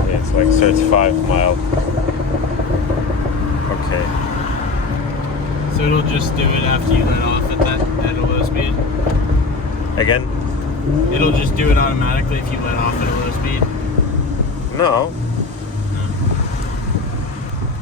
Yeah, it's like 35 miles. Okay. So it'll just do it after you let off at a low speed? Again? It'll just do it automatically if you let off at a low speed? No.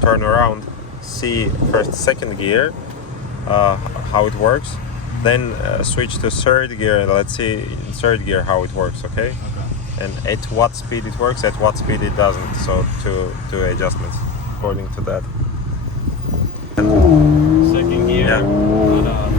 turn around, see first second gear, how it works, then switch to third gear and let's see in third gear how it works, okay? And at what speed it works, at what speed it doesn't, so to adjustments according to that. Second gear. Yeah. Not off.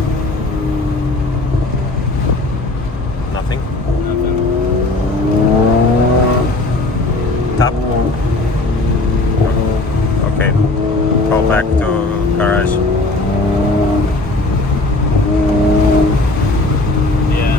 Nothing. Nothing. Tap. Okay. Go back to garage. Yeah.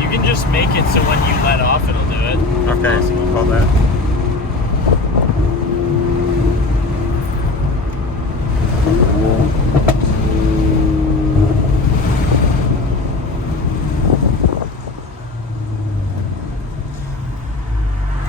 You can just make it so when you let off, it'll do it. Okay, call that.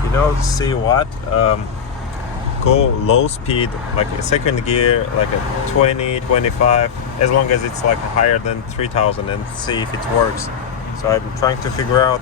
You know, see what? Go low speed, like a second gear, like a 20, 25, as long as it's like higher than 3000 and see if it works. So I'm trying to figure out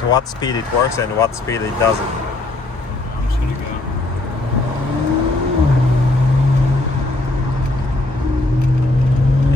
to what speed it works and what speed it doesn't. I'm just gonna go.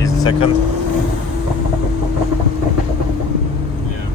Is it second? Yeah.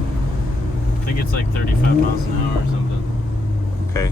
I think it's like 35 miles an hour or something. Okay.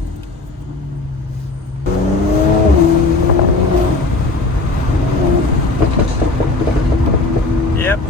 Yep.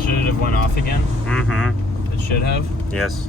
Should it have went off again? Mm-hmm. It should have. Yes.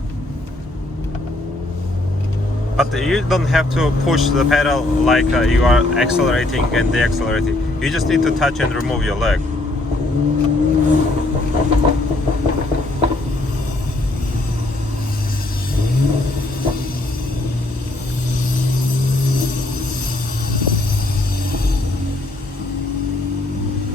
But you don't have to push the pedal like you are accelerating and deaccelerating. You just need to touch and remove your leg.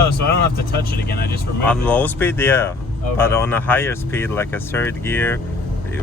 Oh, so I don't have to touch it again. I just remove On it. low speed, yeah. Okay. But on a higher speed, like a third gear,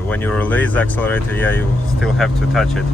when you release the accelerator, yeah, you still have to touch it.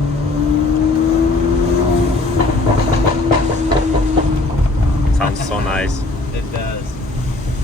Sounds so nice. It does.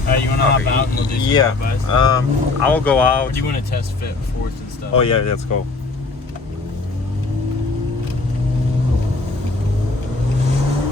Alright, you want to hop out and we'll do some Yeah. drive-bys? I'll go Or out. do you want to test fit fourth and stuff? Oh yeah, let's go.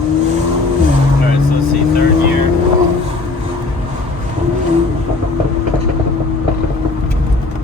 Alright, so let's see. Third gear.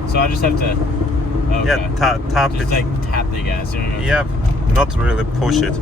So I just have to... Okay. Yeah, tap Just it. like tap the gas. You know? Yep, not really push it.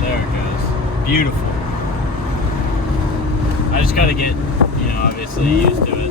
There it goes. Beautiful. I just gotta get, obviously used to it.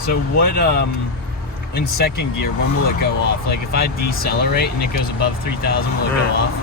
So what, in second gear, when will it go off? Like if I decelerate and it goes above 3,000, will it go off?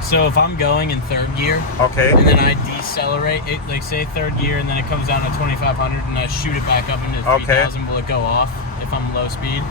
So if I'm going in third gear, Okay. and then I decelerate it, like say third gear, and then it comes down to 2,500, and I shoot it back up into 3,000, will it go off if I'm low speed?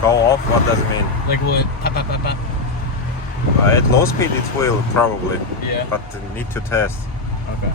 Go off? What does it mean? Like will it pop, pop, pop, pop? At low speed it will probably. Yeah. But need to test. Okay.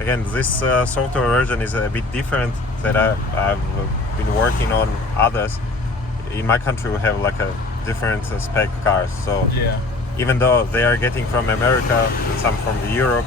Again, this software version is a bit different that I've been working on others. In my country we have like a different spec cars, so Yeah. even though they are getting from America and some from Europe,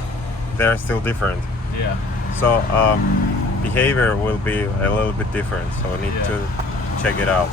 they are still different. Yeah. So behavior will be a little bit different, so I need to check it out.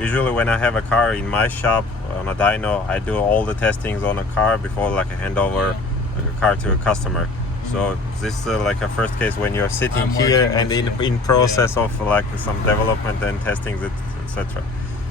Usually when I have a car in my shop on a dyno, I do all the testings on a car before like I hand over a car to a customer. So this is like a first case when you're sitting I'm here working and with in process of like some development and testing, etc.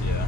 Yeah.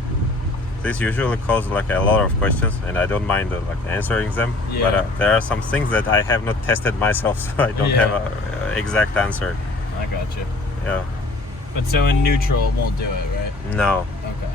This usually causes like a lot of questions, and I don't mind like answering them. Yeah. But there are some things that I have not tested myself, so I don't have a exact answer. I got you. Yeah. But so in neutral, it won't do it, right? No. Okay.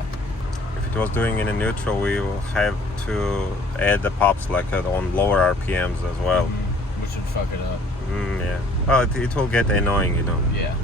If it was doing in a neutral, we will have to add the pops like on lower RPMs as well. Which would fuck it up. Yeah. Well, it will get annoying, Yeah.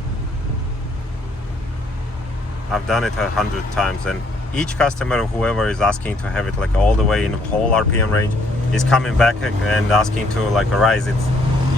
I've done it 100 times, and each customer, whoever is asking to have it like all the way in the whole RPM range, is coming back and asking to like rise it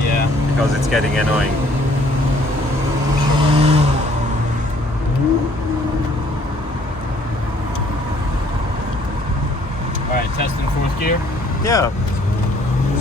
Yeah. because it's getting annoying. Alright, testing fourth gear. Yeah.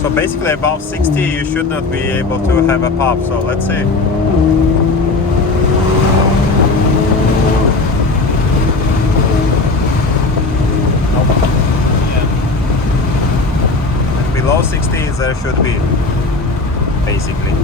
So basically above 60 you should not be able to have a pop, so let's see. And below 60 there should be, basically.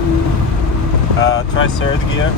Try third gear.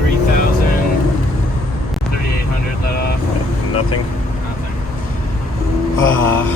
3,000, 3,800 let off. Nothing. Nothing. Ah.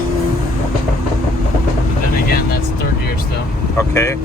But then again, that's third gear still. Okay.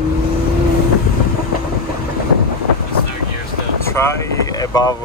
That's third gear still. Try above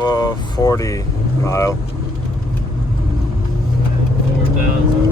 40 mile. 4,000.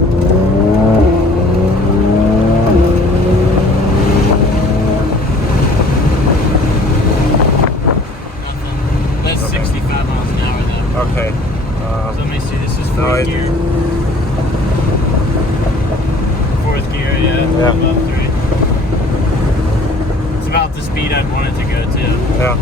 That's 65 miles an hour though. Okay. So let me see, this is no, fourth gear. Fourth gear, yeah. Yeah. About 3. It's about the speed I'd want it to go to. Yeah.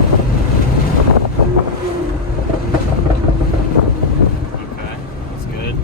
Okay, that's good.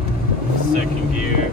Second gear.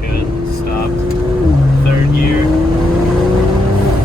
Good, stopped. Third gear.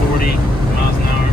40 miles an hour.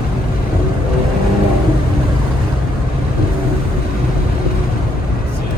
Let's see.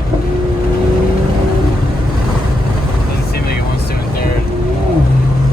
Doesn't seem like it wants to in third.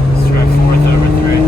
Let's try fourth over 3.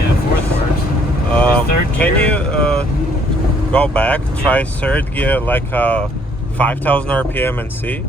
Yeah, fourth works. Third Can gear. you go back, try third gear like 5,000 RPM and see?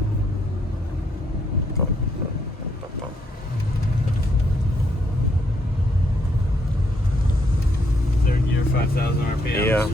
Third gear, 5,000 RPM. Yeah.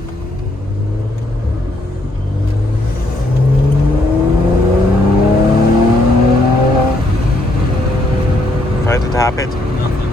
Try to tap it. Nothing.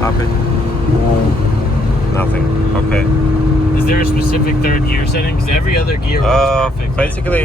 Tap it. Nothing. Okay. Is there a specific third gear setting? Because every other gear works perfectly. Basically,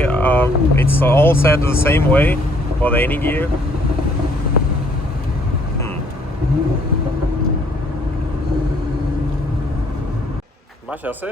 it's all set the same way for any gear. მაშ ასე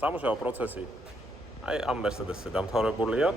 სამუშაო პროცესი აი ამ Mercedes-ზე დამთავრებულია.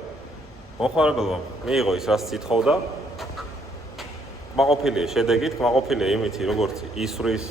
მოხარებელმა მიიღო ის რაც ითხოვდა. კმაყოფილია შედეგით, კმაყოფილია იმით, როგორც ისვრის,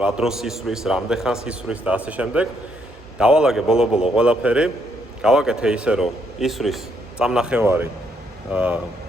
რა დროს ისვრის, რამდენ ხანს ისვრის და ასე შემდეგ. დავალაგე ბოლო-ბოლო ყველაფერი. გავაკეთე ისე, რომ ისვრის წამნახევარი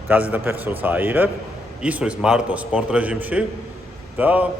გაზიდან ფეხსროლს აიღებ, ისვრის მარტო სპორტ რეჟიმში და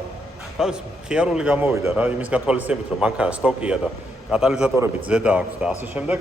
თავის ხიარული გამოვიდა რა, იმის გათვალისწინებით, რომ მანქანა სტოკია და კატალიზატორები ზედა აქვს და ასე შემდეგ.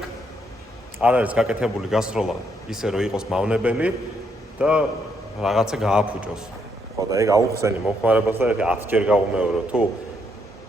არ არის გაკეთებული გასროლა ისე, რომ იყოს მავნებელი და რაღაცა გააფუჭოს. ხო და ეგ აუხსენი მოხმარებას და 10 ჯერ გავუმეორო, თუ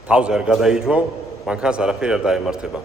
თავზე არ გადაიჯვო, მანქანას არაფერი არ დაემართება.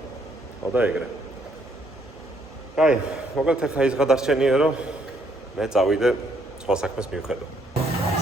ხო და ეგრე. აი, მოკლედ ახლა ის გადარჩენია, რომ მე წავიდე სხვა საქმეს მივხედო.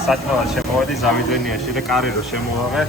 საჭმელად შემოვედი ზავიძენიაში და კარი რო შემოვაღე.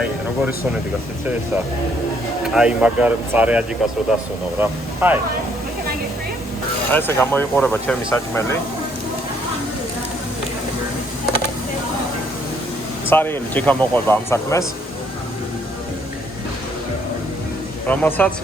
აი, როგორი სუნები გასცე ესა. აი, მაგარ მწარე აჯიკას რო დასუნავ რა. აი. აი, ესე გამოიყურება ჩემი საჭმელი. ცარიელი ჭიქა მოყვება ამ საქმეს. რომელსაც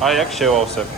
აი აქ შევავსებ.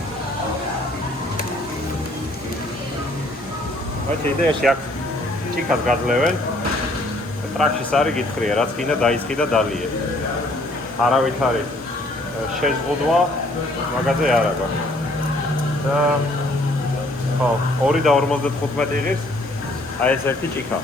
აი იდეაში აქ ჭიქას გაძლევენ. ტრაქში სარი გითხრია, რაც კიდე დაიწყი და დალიე. არავით არის შეზღუდვა, მაგაზე არა გაქვს. და ხო, 2.55 იღებს აი ეს ერთი ჭიქა.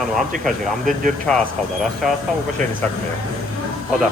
ანუ ამ ჭიქაში რამდენჯერ ჩაასხავ და რას ჩაასხავ, უკვე შენი საქმეა. ხო და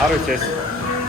არ ვიცი ეს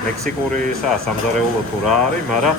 მექსიკური სამზარეულო თუ რა არის, მაგრამ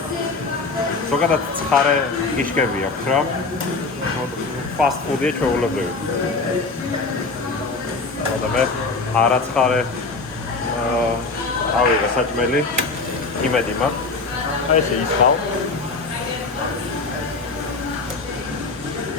ზოგადად ცხარე იშკები აქვს რა. ფასტ ფუდია ჩვეულებრივი. და მე არაცხარე ავიღე საჭმელი იმედი მაქვს. აი ესე ისხავ.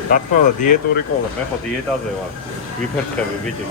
რა თქმა უნდა დიეტური ყოლა, მე ხო დიეტაზე ვარ. ვიფერთხები ბიჭი.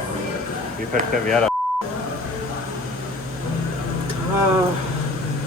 ვიფერთხები არა.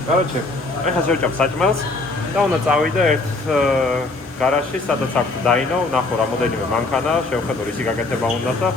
Короче, ეხლა შევჭამ საჭმელს და უნდა წავიდე ერთ გარაჟში, სადაც აქვს დაინო, ნახო რამოდენიმე მანქანა, შევხედო რისი გაკეთება უნდა და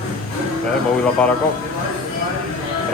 მე მოვილაპარაკო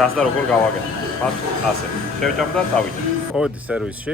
რას და როგორ გავაკეთე. მათ ასე. შევჭამ და წავიდე. მოვედი სერვისში.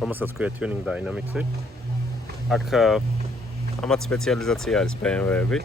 რომელსაც ქვია tuning dynamics-ი. აქ ამათ სპეციალიზაცია არის BMW-ები.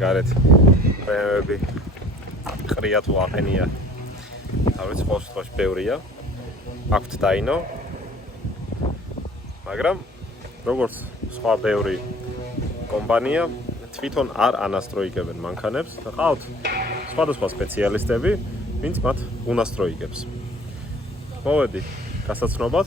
გარეთ BMW-ები ყრია თუ აყენია. არ ვიცი, ყოველ შემთხვევაში ბევრია. აქვთ დაინო. მაგრამ როგორც სხვა ბევრი კომპანია თვითონ არ ანასტროიგებენ მანქანებს და ყავთ სხვადასხვა სპეციალისტები, ვინც მათ უნასტროიგებს. მოვედი გასაცნობად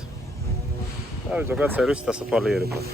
და ზოგადად სერვისის დასათვალიერებლად.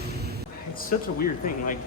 It's such a weird thing. Like,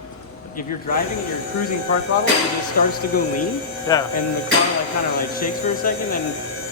if you're driving, you're cruising park throttle, it just starts to go lean. Yeah. And the car kind of shakes for a second, and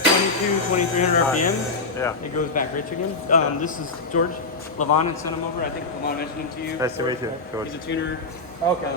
2300 RPM. Yeah. It goes back rich again. This is George. Levon had sent him over. I think Levon mentioned him to you. Nice to meet you, George. He's a tuner. Okay.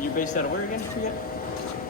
You're based out of where again? Forget.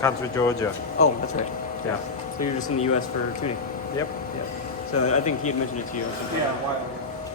Country Georgia. Oh, that's right. Yeah. So you're just in the U.S. for tuning. Yep. Yeah. So I think he had mentioned it to you. Yeah, why?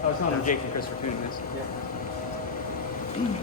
I was telling him Jake and Chris were tuning this. Yeah.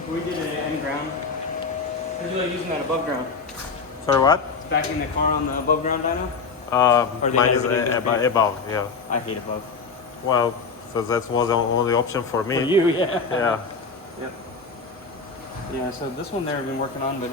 We did it at end ground. There's really using that above ground. Sorry, what? Backing the car on the above ground dyno? Or they Mine is never did this above, yeah. I hate above. Well, so that was the only option for me. For you, yeah. Yeah. Yep. Yeah, so this one there I've been working on, but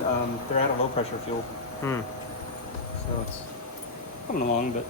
they're out of low pressure fuel. So it's coming along, but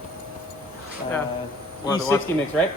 Yeah. What- E60 mix, right?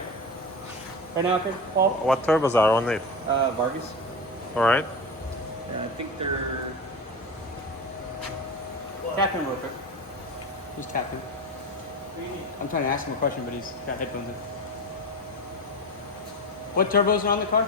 Right now, okay, Paul? What turbos are on it? Vargas. All right. Yeah, I think they're tapping real quick. He's tapping. I'm trying to ask him a question, but he's got headphones in. What turbos are on the car?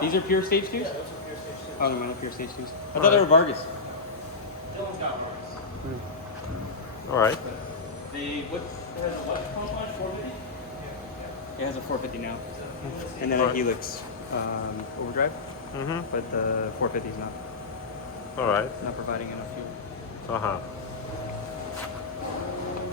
These are pure stage 2s? Yeah, those are pure stage 2s. Oh, no, not pure stage 2s. I thought they were Vargas. Dylan's got Vargas. All right. It has a what? 450? It has a 450 now. And then a Right. Helix overdrive, Mm-hmm. but the 450 is All right. not providing enough fuel. Uh-huh.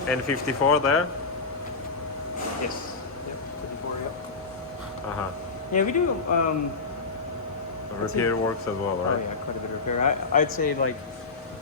N54 there? Yes. Yep. 54, yep. Uh-huh. Yeah, we do Repair works as well, oh right? yeah, quite a bit of repair. I'd say like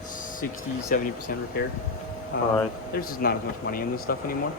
60-70% repair. Alright. There's just not as much money in this stuff anymore.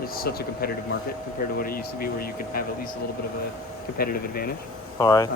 It's such a competitive market compared to what it used to be, where you could have at least a little bit of a competitive advantage. All right.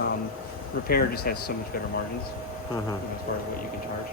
Repair just has so much better margins as far as what you can charge.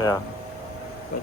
Yeah. But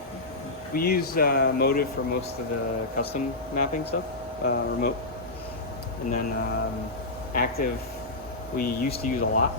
we use Motive for most of the custom mapping stuff, remote. And then Active, we used to use a lot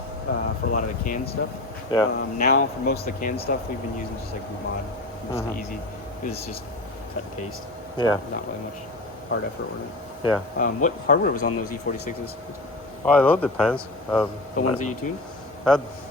for a lot of the canned stuff. Yeah. Now, for most of the canned stuff, we've been using just like Mod. Just easy. It's just cut and paste. Yeah. Not really much hard effort with it. Yeah. What hardware was on those E46s? Well, it all depends. The ones that you tuned?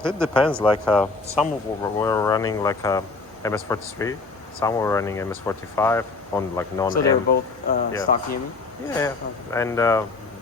It depends. Like some were running like a MS43, some were running MS45 on like non-M. So they were both Yeah. stock gaming? Yeah. And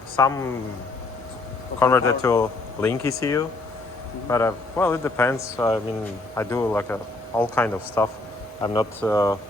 some converted to Link ECU. But well, it depends. I mean, I do like all kind of stuff. I'm not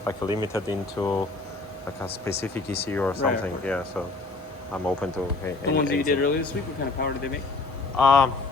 like limited into like a specific ECU or something. Right. Yeah, so I'm open to The ones that you did earlier this week, what kind of power did they make?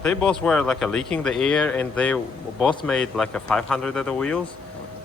They both were like leaking the air, and they both made like a 500 at the wheels,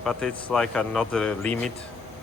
but it's like not the limit.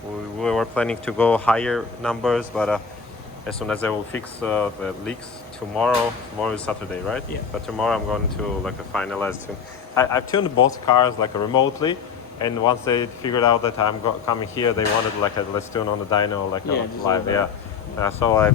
We were planning to go higher numbers, but as soon as I will fix the leaks tomorrow is Saturday, right? Yeah. But tomorrow I'm going to like finalize. I've tuned both cars like remotely, and once they figured out that I'm coming here, they wanted like let's tune on the dyno like just live. like that. Yeah. So I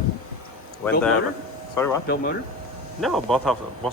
went Built there. motor? Sorry, what? Built motor? No, both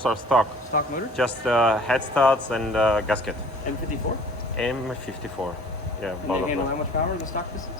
are stock. Stock motor? Just head studs and gasket. M54? M54. Yeah, And both they of handle them. how much power in the stock pistons?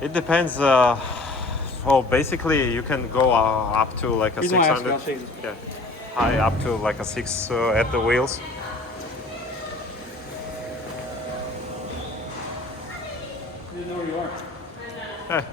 It depends. Well, basically you can go up to like a Reason why I asked 600. you, I'll show you this. Yeah, high up to like a 6 at the wheels. You didn't know where you are.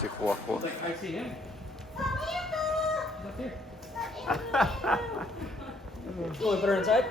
Chihuahua. Like, I see him. He's up here. You want to put her inside?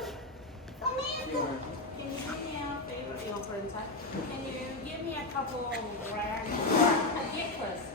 Can you do me a favor? You want to put it inside? Can you give me a couple of rags, a necklace,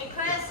Hey, Chris.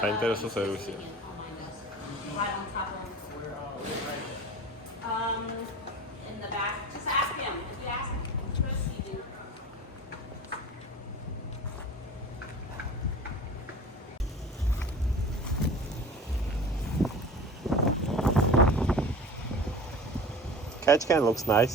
საინტერესო სერვისია. Right on top of him. In the back. Just ask him. If you ask Chris, he do. Catch can looks nice.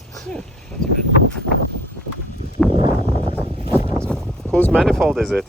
Whose manifold is it?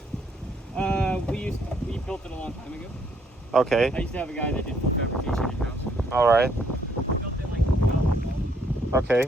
We built it a long time ago. Okay. I used to have a guy that did full fabrication in house. All right. We built it like 2012. Okay.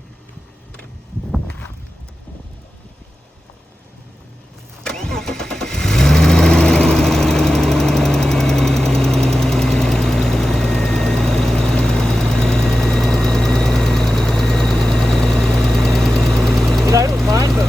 But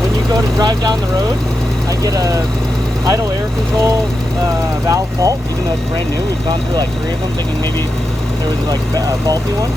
when you go to drive down the road, I get a idle air control valve fault, even though it's brand new. We've gone through like 3 of them, thinking maybe there was like a faulty one.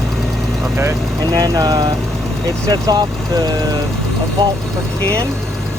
Okay. And then it sets off a fault for CAN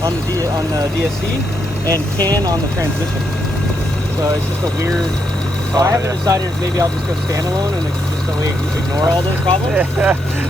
on the DSC and CAN on the transmission. So it's just a weird. So I haven't decided if maybe I'll just go standalone and just so we ignore all those problems.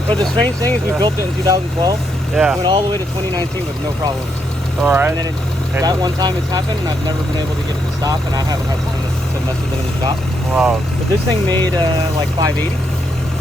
But the strange thing is we built it in 2012. Yeah. Went all the way to 2019 with no problems. All right. And then that one time it's happened, and I've never been able to get it to stop, and I haven't had time to mess with it in the shop. Wow. But this thing made like 580.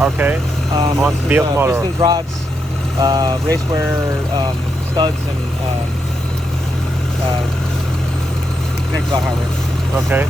Okay. On build motor. Pistons, rods, racewear, studs, and connected by hardware. Okay.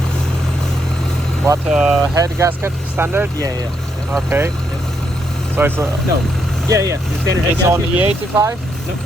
What head gasket standard? Yeah. Okay. So it's No. Yeah. The standard. it's on E85. Nope.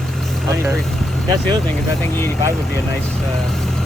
93. That's the other thing is I think E85 would be a nice.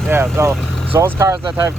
Yeah. So those cars that I've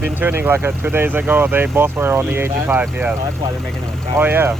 been tuning like 2 days ago, they both were on E85. Yeah. Oh, that's why they're making them. Oh yeah.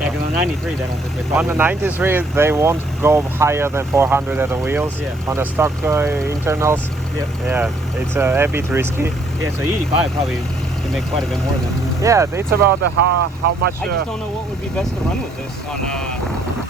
Yeah, because on 93 they don't. They On the 93, they won't go higher than 400 at the wheels. Yeah. On the stock internals. Yep. Yeah, it's a bit risky. Yeah, so E85 probably can make quite a bit more than. Yeah, it's about how much. I just don't know what would be best to run with this on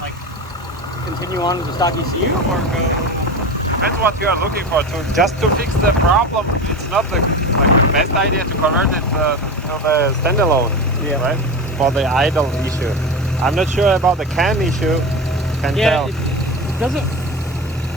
like continue on with the stock ECU or go. Depends what you are looking for. Just to fix the problem, it's not the best idea to convert it to the standalone. Yeah. Right. For the idle issue, I'm not sure about the CAN issue. Can tell. It doesn't.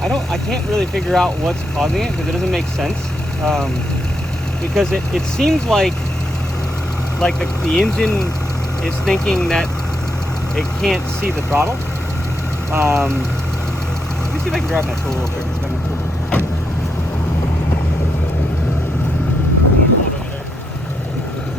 I can't really figure out what's causing it because it doesn't make sense. Because it seems like the engine is thinking that it can't see the throttle. Let me see if I can grab my tool real quick.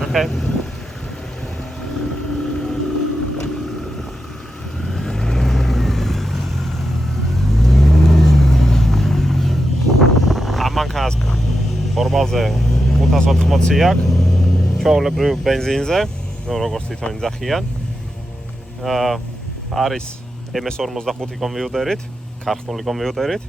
Okay. ამანქანას ფორმალზე 580 აქვს, ჩვეულებრივ ბენზინზე, როგორც თვითონ იძახიან. არის MS45 კომპიუტერით, ქართული კომპიუტერით.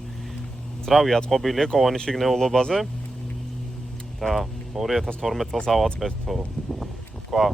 ძრავი აწყობილია კოვანის შიგნეულობაზე და 2012 წელს ავაწყეთ თქვა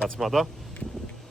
დაცმა და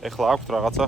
ეხლა აქვს რაღაცა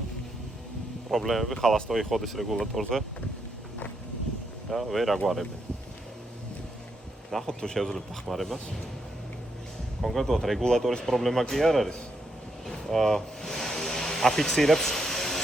პრობლემები ხალასტოი ხოდის რეგულატორზე და ვერ აგვარებენ. ნახოთ თუ შევძლებთ დახმარებას. კონკრეტულად რეგულატორის პრობლემა კი არ არის. აფიქსირებს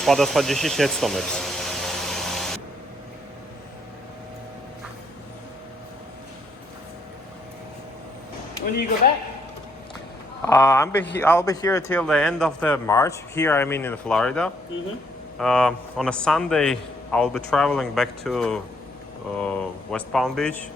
სხვადასხვა ჯიშის შეცდომებს. When do you go back? I'll be here till the end of the March. Here, I mean in Florida. On a Sunday, I'll be traveling back to West Palm Beach,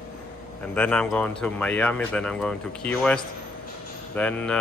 and then I'm going to Miami. Then I'm going to Key West. Then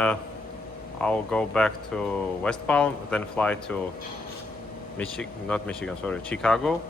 I'll go back to West Palm. Then fly to Chicago,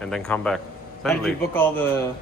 and then come back. How did you book all the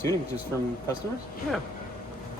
tuning just from customers? Yeah.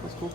That's cool.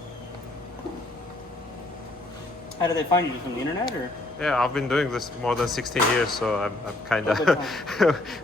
How did they find you? Just from the internet or? Yeah, I've been doing this more than 16 years, so I'm kind of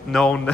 known.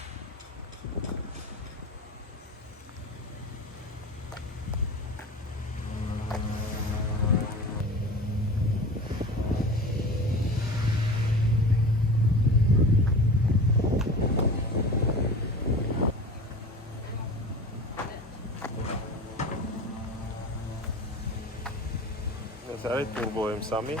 არის turbo M3.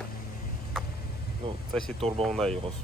Ну, წესი turbo უნდა იყოს.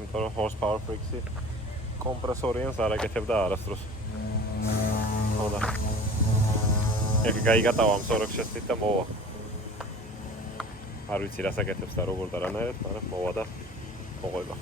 იმიტომ რომ horsepower freaks-ი კომპრესორიანს არ აკეთებდა არასდროს. ხოდა. ეხლა გაიგატავა ამ 46-ით და მოვა. არ ვიცი რას აკეთებს და როგორ და რანაირად, მაგრამ მოვა და მოყვება.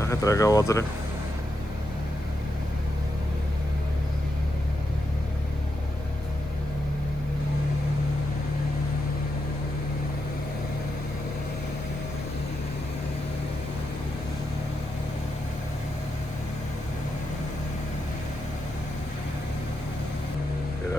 ნახეთ რა გავაძრე.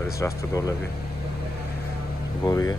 არის რასტოდოლები. გორია.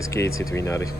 ეს კი იცით ვინ არის.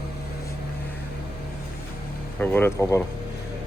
როგორ ეთყობა რომ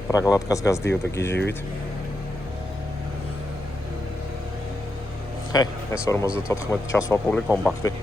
პრაგლატკას გასდიოდა გიჟივით. ეს 54 ჩასვაპული კომპაქტი.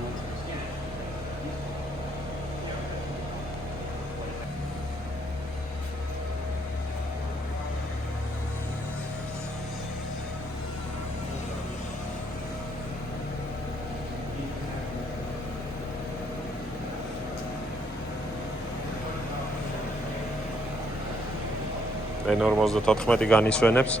N54 განისვენებს.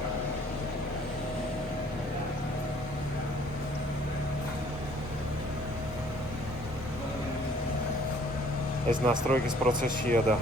ეს настройкის პროცესია და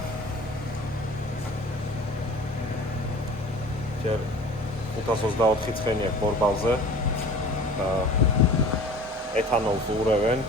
ჯერ 524 ცხენია Burble-ზე და ეთანოლს ურევენ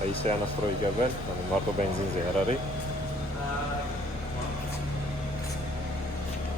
და ისე ანასტროიგებენ, ანუ მარტო ბენზინზე არ არის.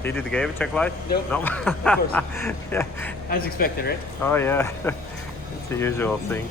Did it give check light? Nope. No. Of course. Yeah. As expected, right? Oh yeah. It's a usual thing.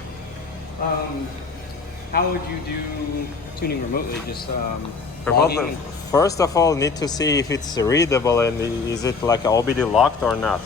How would you do tuning remotely? Just Remotely, logging? first of all, need to see if it's readable and is it like OBD locked or not.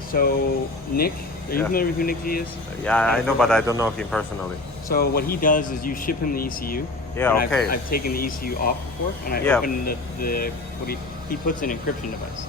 So Nick, are you Yeah. familiar with who Nick G is? Yeah, I know, but I don't know him personally. So what he does is you ship him the ECU. Yeah, and okay. I've taken the ECU off before, and I Yeah. opened the what he puts an encryption device.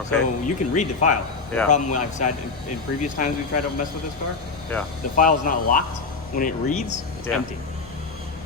Okay. So you can read the file. The Yeah. problem I've said in previous times we've tried to mess with this car, Yeah. the file's not locked. When it reads, it's Yeah. empty.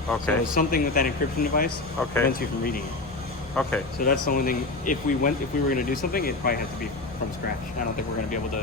Okay. So something with that encryption device Okay. prevents you from reading it. Okay. So that's the only thing. If we were going to do something, it probably has to be from scratch. I don't think we're going to be able to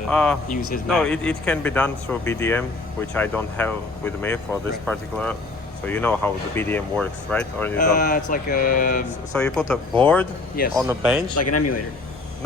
use his. No, Mac. it can be done through BDM, which I don't have with me for this Right. particular. So you know how the BDM works, right? Or you don't? It's like a So you put a board yes, on a bench. like an emulator.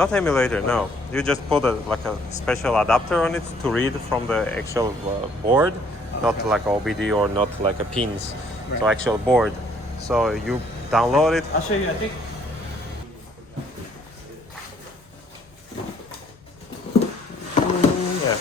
Not emulator, no. You just put like a special adapter on it to read from the actual board, not Okay. like OBD or not like a pins. Right. So actual board. So you download it. I'll show you. I think. Yeah.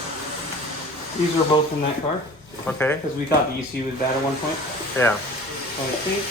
These were both from that car Okay. because we thought the ECU was bad at one point. Yeah. So I think.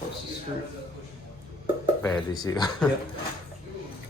What's the screw? Bad issue. Yep.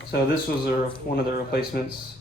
So this was one of the replacements.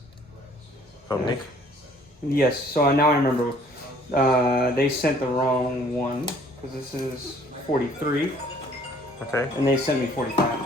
From Nick. Yes. So now I remember. They sent the wrong one because this is 43, Okay. and they sent me 45.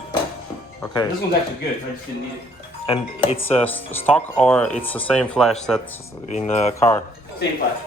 Okay. This one's actually good. I just didn't need it. And it's a stock or it's the same flash that's in a car? Same flash.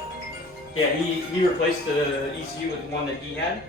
Yeah, he replaced the ECU with one that he had.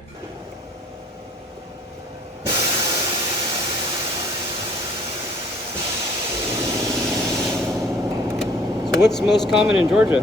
So what's most common in Georgia?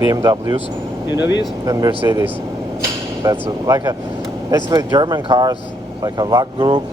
BMWs BMWs? and Mercedes. That's basically German cars, like a VAG group,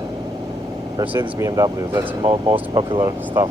Mercedes, BMW. That's the most popular stuff.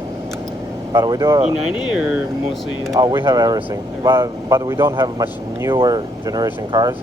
But we do. E90 or mostly? Oh, we have everything, but we don't have much newer generation cars.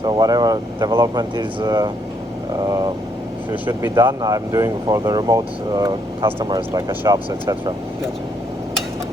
So whatever development is should be done, I'm doing for the remote customers like shops, etc. Gotcha.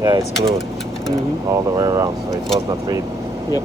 Yeah, it's glued Mm-hmm. all the way around, so it was not read. Yep.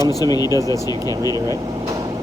I'm assuming he does that so you can't read it, right?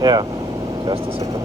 Yeah, just a second.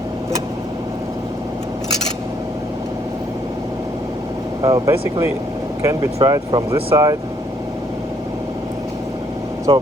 Basically, can be tried from this side. So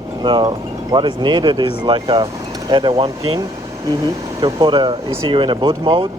what is needed is like add a one pin to put a ECU in a boot mode,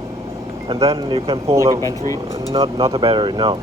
and then you can pull Like a battery? Not a battery, no.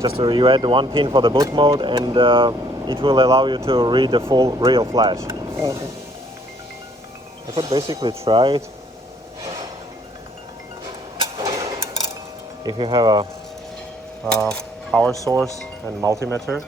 Just you add the one pin for the boot mode, and it will allow you to read the full real flash. Oh, okay. I could basically try it. If you have a power source and multimeter.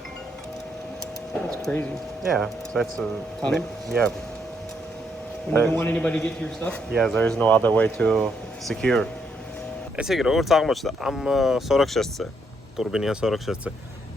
That's crazy. Yeah, that's a... Common? Yeah. When you don't want anybody to get to your stuff? Yeah, there is no other way to secure. ესე იგი, როგორც აღმოჩნდა, ამ 46-ზე, ტურბინიან 46-ზე,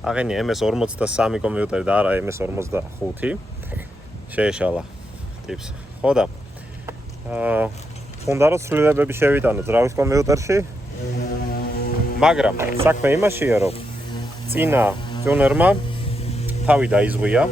აღენია MS-43 კომპიუტერი და არა MS-45. შეეშალა ტიპს. ხო და უნდა რომ ცვლილებები შევიტანო ძრავის კომპიუტერში, მაგრამ საქმე იმაშია, რომ წინა ტიუნერმა თავი დაიზღვია,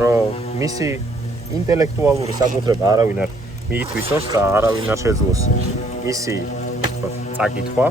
რომ მისი ინტელექტუალური საკუთრება არავინ არ მიითვისოს და არავინ არ შეძლოს მისი წაკითხვა.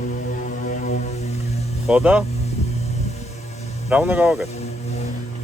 ხო და რა უნდა გავაკეთო?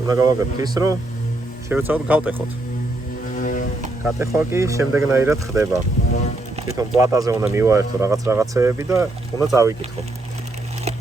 უნდა გავაკეთოთ ის, რომ შევეცადოთ გავტეხოთ. გატეხვა კი შემდეგნაირად ხდება. თვითონ პლატაზე უნდა მივაერთო რაღაცეები და უნდა წავიკითხო.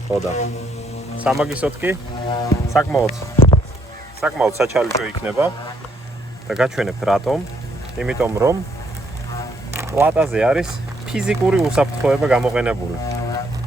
ხო და სამაგისოდ კი საკმაოდ საჩალიშო იქნება და გაჩვენებთ რატომ? იმიტომ რომ პლატაზე არის ფიზიკური უსაფრთხოება გამოყენებული.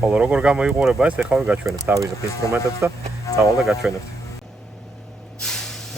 ხოლო როგორ გამოიყურება ეს, ეხლა გაჩვენებთ თავისუფლ ინსტრუმენტებს და წავალ და გაჩვენებთ.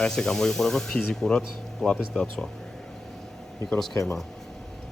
ესე გამოიყურება ფიზიკურად პლატის დაცვა. მიკროსქემა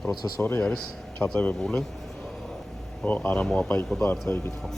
პროცესორი არის ჩაწევებული, რომ არ მოაპაიკო და არ წაიკითხო.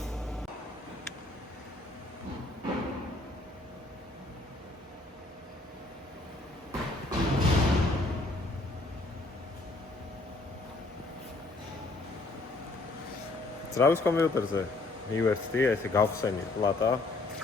ძრავის კომპიუტერზე მივერთდი, ესე გავხსენი პლატა,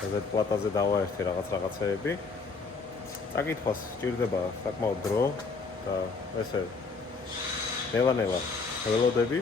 ეს პლატაზე დავაერთე რაღაცეები. წაკითხვას სჭირდება საკმაოდ დრო და ესე ნელა ველოდები.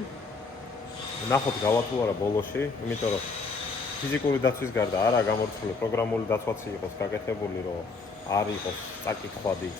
ნახოთ გავა თუ არა ბოლოში, იმიტომ რომ ფიზიკური დაცვის გარდა არა გამორჩეული პროგრამული დაცვაც იყოს გაკეთებული, რომ არ იყოს წაკითხვადი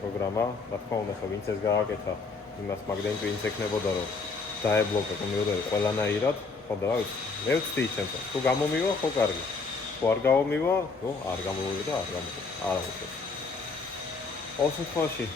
პროგრამა. რა თქმა უნდა, ხო ვინც ეს გააკეთა, იმას მაგდენ twins ექნებოდა, რომ დაებლოკა კომპიუტერი ყველანაირად. ხო და რა ვიცი, მე ვცდი ჩემს, თუ გამომივა, ხო კარგი. თუ არ გამომივა, ნუ არ გამომივა და არ გამომივა. არა მოკლედ. ყოველ შემთხვევაში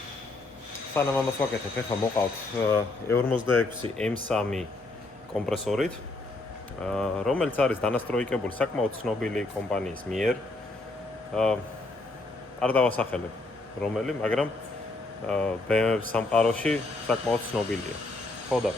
სანამ ამას ვაკეთებ, ეხლა მოყავთ E46 M3 კომპრესორით, რომელიც არის დანასტროიკებული საკმაოდ ცნობილი კომპანიის მიერ. არ დავასახელებ რომელი, მაგრამ BMW სამყაროში საკმაოდ ცნობილია. ხო და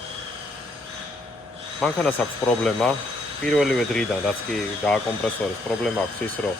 მანქანას აქვს პრობლემა, პირველივე დღიდან, რაც კი გააკომპრესორეს, პრობლემა აქვს ის, რომ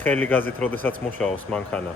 ხელი გაზით როდესაც მუშაობს მანქანა,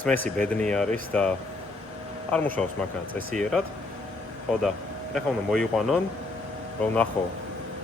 სმესი ბედნი არის და არ მუშაობს მანქანა წესიერად. ხო და ეხლა უნდა მოიყვანონ, რომ ნახო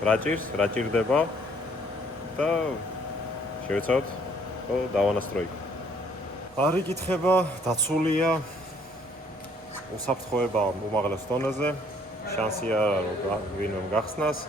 რა ჭირს, რა ჭირდება და შევეცადოთ, რომ დავანასტროიკო. არ იკითხება, დაცულია, უსაფრთხოება უმაღლეს დონეზე. შანსი არა რომ ვინმე გახსნას,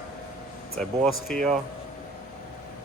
წებოასხია,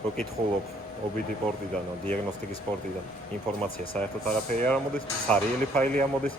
რო კითხულობ ობიდი პორტიდან, დიაგნოსტიკის პორტიდან ინფორმაცია საერთოდ არაფერი არ ამოდის, სარიელი ფაილი ამოდის.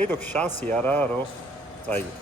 ეიდოქ შანსი არაა რომ წაიგეთ.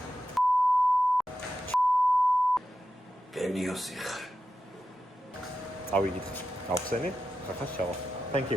გენიოსი ხარ. წავიგეთ, გავხსენი, ახლა ჩავა. Thank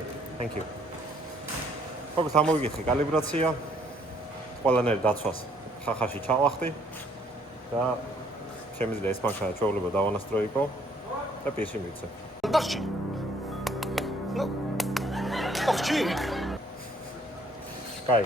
you. ხო, სამოვიგეთ კალიბრაცია. ყველანაირ დაცვას ხახაში ჩავახდი და შემიძლია ეს მანქანა ჩვეულება დავანასტროიკო და პირში მივცე. კაი,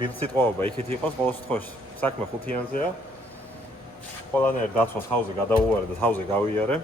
ბილსიტყვაობა იქით იყოს, ყოველ შემთხვევაში საქმე ხუთიანზეა. ყველანაირ დაცვას თავზე გადავუარე და თავზე გავიარე.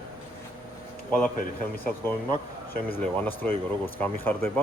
ყველაფერი ხელმისაწვდომი მაქვს, შემიძლია ვანასტროიკო როგორც გამიხარდება.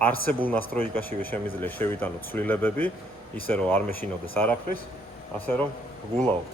არსებულ ნასტროიკაშივე შემიძლია შევიტანო ცვლილებები, ისე რომ არ მეშინოდეს არაფრის, ასე რომ გულაობთ.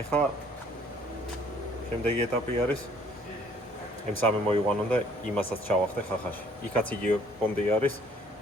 ეხლა შემდეგი ეტაპი არის M3 მოიყვანონ და იმასაც ჩავახდე ხახაში. იქაც იგივე პონდი არის,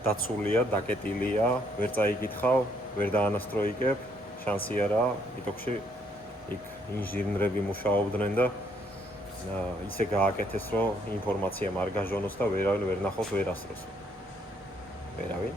დაცულია, დაკეტილია, ვერ წაიკითხავ, ვერ დაანასტროიკებ, შანსი არაა, იტოქში იქ ინჟინრები მუშაობდნენ და ისე გააკეთეს, რომ ინფორმაცია არ გაჟონოს და ვერავინ ვერ ნახოს, ვერ ასწროს. ვერავინ.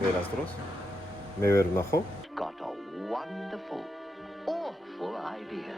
ვერასდროს. მე ვერ ვნახო. Got a wonderful, awful idea.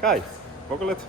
კაი, მოკლედ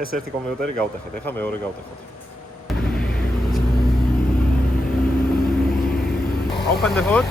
ეს ერთი კომპიუტერი გავტეხეთ, ეხლა მეორე გავტეხოთ. Open the hood.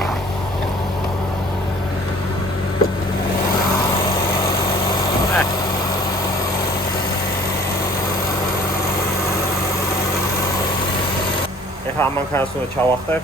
ეხლა ამანქანას უნდა ჩავახტებ.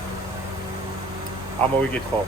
ამოვიგითხო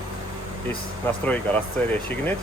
ის ნასტროიკა რაც წერია შიგნით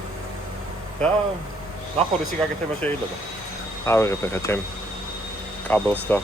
და ნახოთ ისი გაკეთება შეიძლება. ავიღებ ეხლა ჩემ კაბელს და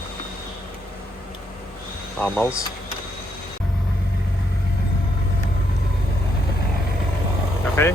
ამალს. Okay.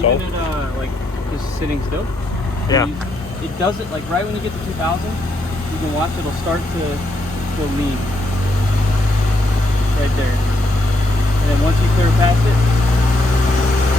Even at like just sitting still. Yeah. It does it like right when you get to 2000, you can watch it'll start to lean. Right there. And then once you clear past it,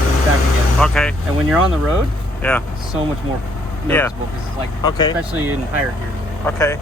it's back again. Okay. And when you're on the road, Yeah. it's so much more noticeable because it's like, Okay. especially in higher gears. Okay.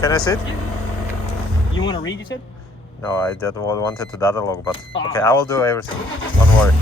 Can I sit? You want to read? You said. No, I didn't wanted to dialogue, but Oh. okay, I will do everything. Don't worry.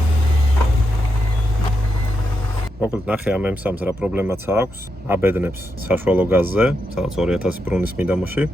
მოკლედ ნახე ამ M3-ს რა პრობლემაც აქვს. აბედნებს საშუალო გაზზე, სადაც 2000 ბრუნის მიდამოში.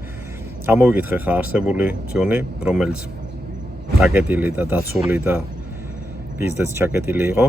ამოვიკითხე ხა არსებული ძონი, რომელიც დაკეტილი და დაცული და ბიზნეს ჩაკეტილი იყო.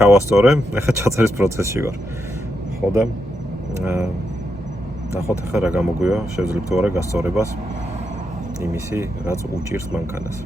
ჩავასწორე, ეხლა ჩაწერის პროცესში ვარ. ხო და ნახოთ ახლა რა გამოგვია, შევძლებთ თუ არა გასწორებას იმისი, რაც უჭირს მანქანას.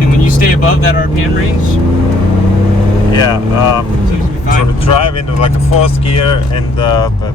And when you stay above that RPM range, Yeah, seems to be fine. drive into like a fourth gear and the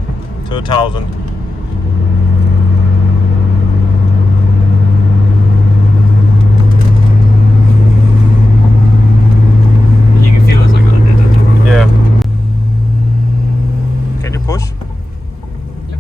2000. You can feel it's like Yeah. Can you push? Yep.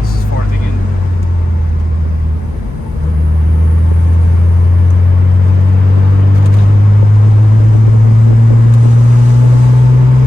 This is fourth again.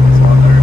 It's a lot better.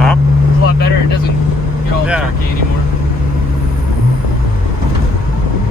Huh? It's a lot better. It doesn't get all Yeah. jerky anymore.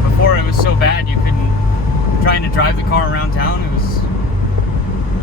Before it was so bad you couldn't. Trying to drive the car around town, it was.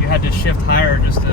You had to shift higher just to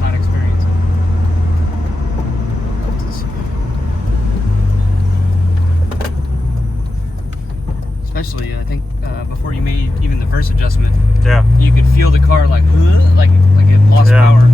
not experience it. Especially, I think before you made even the verse adjustment, Yeah. you could feel the car like it lost Yeah. power.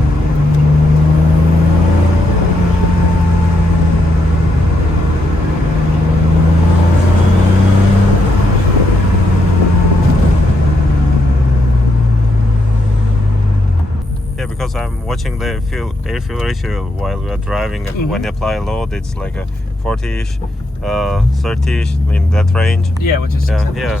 Yeah, because I'm watching the air fuel ratio while we are driving, and when you apply a load, it's like a 40-ish, 30-ish in that range. Yeah, which is fine. Yeah.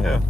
Yeah.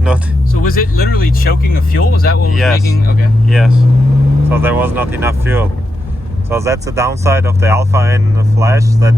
Not. So was it literally choking the fuel? Was that what was Yes. making? Okay. Yes. So there was not enough fuel. So that's the downside of the Alpha N Flash, that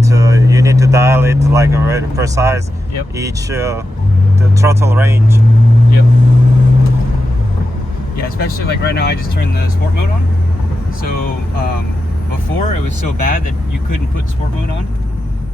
you need to dial it like a very precise Yep. each the throttle range. Yep. Yeah, especially like right now, I just turned the sport mode on. So before it was so bad that you couldn't put sport mode on,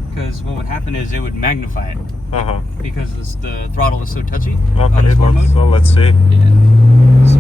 because what would happen is it would magnify it Uh-huh. because the throttle was so touchy. on the Okay, sport mode. so let's see. Yeah.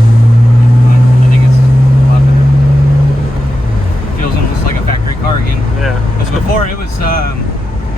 I think it's a lot better. Feels almost like a factory car again. Yeah. Because before it was,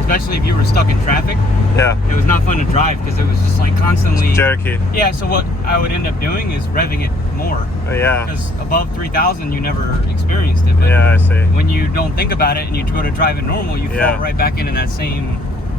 especially if you were stuck in traffic, Yeah. It was not fun to drive because it was just like constantly Jerky. Yeah, so what I would end up doing is revving it more. Yeah. Because above 3,000 you never experienced it. But Yeah, I see. when you don't think about it and you go to drive it normal, you Yeah. fall right back into that same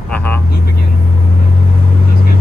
Uh-huh. loop again. That's good.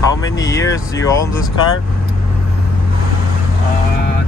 How many years do you own this car?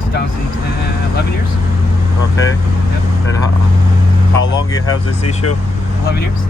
2010, 11 years? Okay. Yep. And how long you have this issue? 11 years.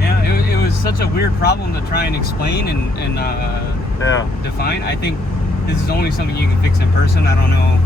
Yeah, it was such a weird problem to try and explain and Yeah. define. I think this is only something you can fix in person. I don't know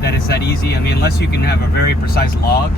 that it's that easy. I mean, unless you can have a very precise log.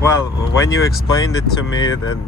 Well, when you explained it to me then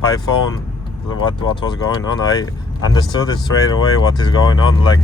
by phone, what was going on, I understood it straight away. What is going on? Like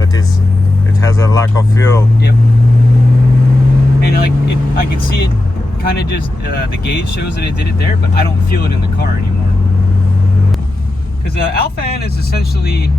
it has a lack of fuel. Yep. And like I can see it. Kind of just the gauge shows that it did it there, but I don't feel it in the car anymore. Because the Alpha N is essentially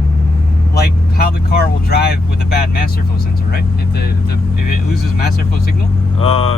like how the car will drive with a bad master flow sensor, right? If it loses master flow signal.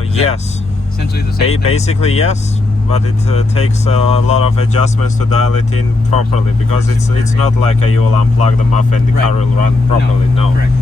Yes. Essentially the same. Basically yes, but it takes a lot of adjustments to dial it in properly because it's not like you will unplug the muff and the car will run properly. No. Correct.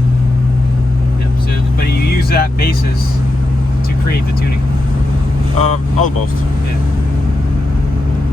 Yep. So, but you use that basis to create the tuning. Almost. Yeah.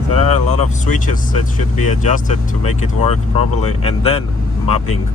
There are a lot of switches that should be adjusted to make it work properly, and then mapping.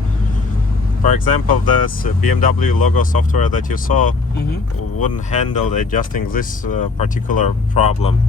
For example, this BMW logo software that you saw wouldn't handle adjusting this particular problem.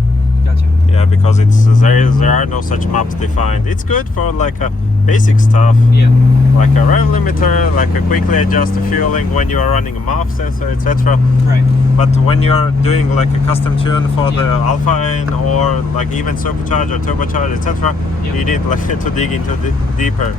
Gotcha. Yeah, because there are no such maps defined. It's good for like a basic stuff. Yeah. Like a rev limiter, like a quickly adjust the fueling when you are running a MAF sensor, etc. Right. But when you're doing like a custom tune for the Alpha N or like even supercharger, turbocharger, etc., you need like to dig into deeper.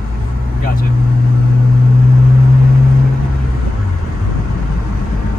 Gotcha.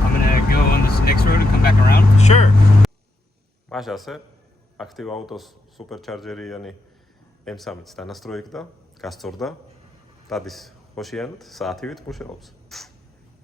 I'm gonna go on this next road and come back around. Sure. მაშ ასე Active Autos supercharger-იანი M3-ს დანასტროიკდა, გასწორდა, დადის ხოშიანად, საათივით მუშაობს.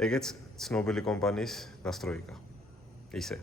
ეგეც ცნობილი კომპანიის დასტროიკა. ისე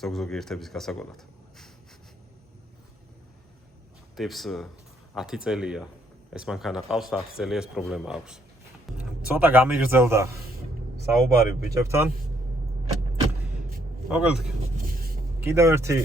ზოგ-ზოგი ერთების გასაგონად. ტიპს 10 წელია ეს მანქანა ყავს, 10 წელია ეს პრობლემა აქვს. ცოტა გამიგრძელდა საუბარი ბიჭებთან. მოკლედ კიდევ ერთი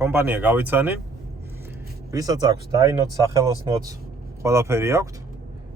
კომპანია გავიცანი, ვისაც აქვს დაინოც, სახელოსნოც, ყველაფერი აქვთ,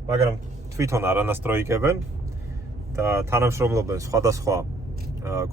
მაგრამ თვითონ არანასტროიკებენ და თანამშრომლობენ სხვადასხვა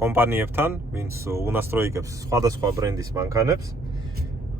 კომპანიებთან, ვინც უნასტროიკებს სხვადასხვა ბრენდის მანქანებს.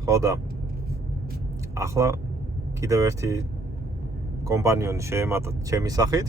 ხო და ახლა კიდევ ერთი კომპანიონი შეემატა ჩემი სახით,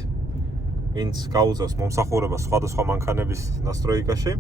ვინც გაუწევს მომსახურებას სხვადასხვა მანქანების ნასტროიკაში.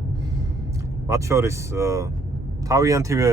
მათ შორის თავიანთივე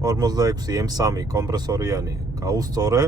46 M3 კომპრესორიანი გაუსწორე,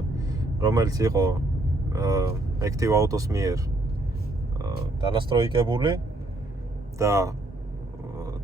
რომელიც იყო Active Autos მიერ დანასტროიკებული და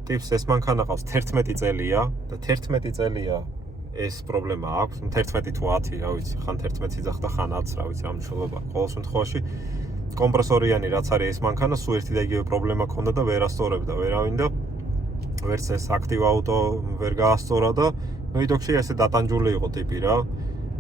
ტიპს ეს მანქანა ყავს 11 წელია და 11 წელია ეს პრობლემა აქვს, 11 თუ 10, რა ვიცი, ხან 11 იძახდა, ხან 10, რა ვიცი, რა მნიშვნელობა. ყოველ შემთხვევაში კომპრესორიანი რაც არის ეს მანქანა, სულ ერთი და იგივე პრობლემა ჰქონდა და ვერ ასწორებდა ვერავინ და ვერც ეს Active Auto ვერ გაასწორა და ნოიდოქში ესე დატანჯული იყო ტიპი რა.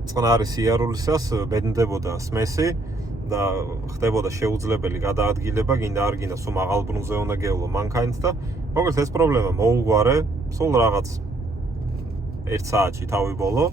წყნარი სიარულისას ბედნდებოდა სმესი და ხდებოდა შეუძლებელი გადაადგილება, გინდა არ გინდა, სულ მაღალ ბრუნზე უნდა გევლო მანქანით და მოკლედ ეს პრობლემა მოუგვარე, სულ რაღაც 1 საათში თავი ბოლო.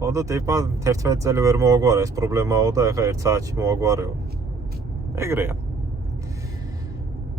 ხო და ტიპმა 11 წელი ვერ მოაგვარა ეს პრობლემაო და ეხლა 1 საათში მოაგვარეო. ეგრეა.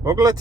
მოკლედ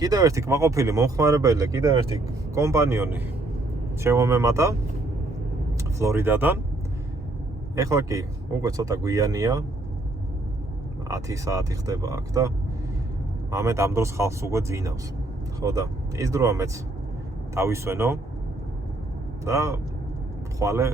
კიდევ ერთი კმაყოფილი მომხმარებელი და კიდევ ერთი კომპანიონი შევამემატა. ფლორიდადან. ეხლა კი, უკვე ცოტა გვიანია. 10 საათი ხდება აქ და ამეთ ამ დროს ხალხს უკვე ძინავს. ხო და ის დროა მეც დავისვენო და ხვალე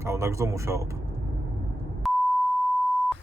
გავნაგრძო მუშაობა.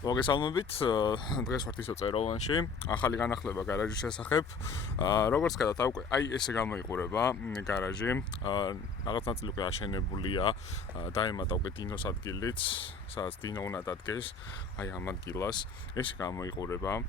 მოგესალმებით, დღეს ვართ ისო წეროვანში, ახალი განახლება გარაჟის შესახებ. როგორც ხედავთ, უკვე აი ესე გამოიყურება გარაჟი. რაღაც ნაწილი უკვე აშენებულია, დაემატა უკვე დინოს ადგილიც, სადაც დინო უნდა დადგეს, აი ამ ადგილას. ეს გამოიყურება.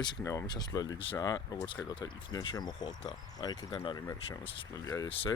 ეს იქნება მისასვლელი გზა, როგორც ხედავთ, აი იქიდან შემოხვალთ და აი იქიდან არის მე შემოსასვლელი აი ესე.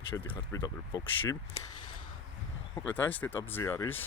შედიხართ პირდაპირ ბოქსში. მოკლედ აი ეს ეტაპზე არის.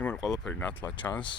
იმან ყველაფერი ნათლად ჩანს.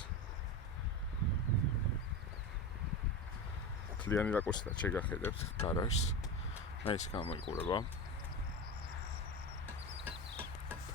თლიანი რაკურსით შეგახედებთ გარაჟს. აი ეს გამოიყურება.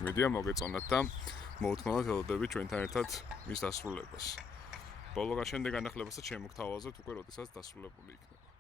მედია მოგეწონათ და მოუთმობთ ელოდებით ჩვენთან ერთად მის დასრულებას. ბოლო გაშენდე განახლებასაც შემოგთავაზებთ უკვე როდესაც დასრულებული იქნება.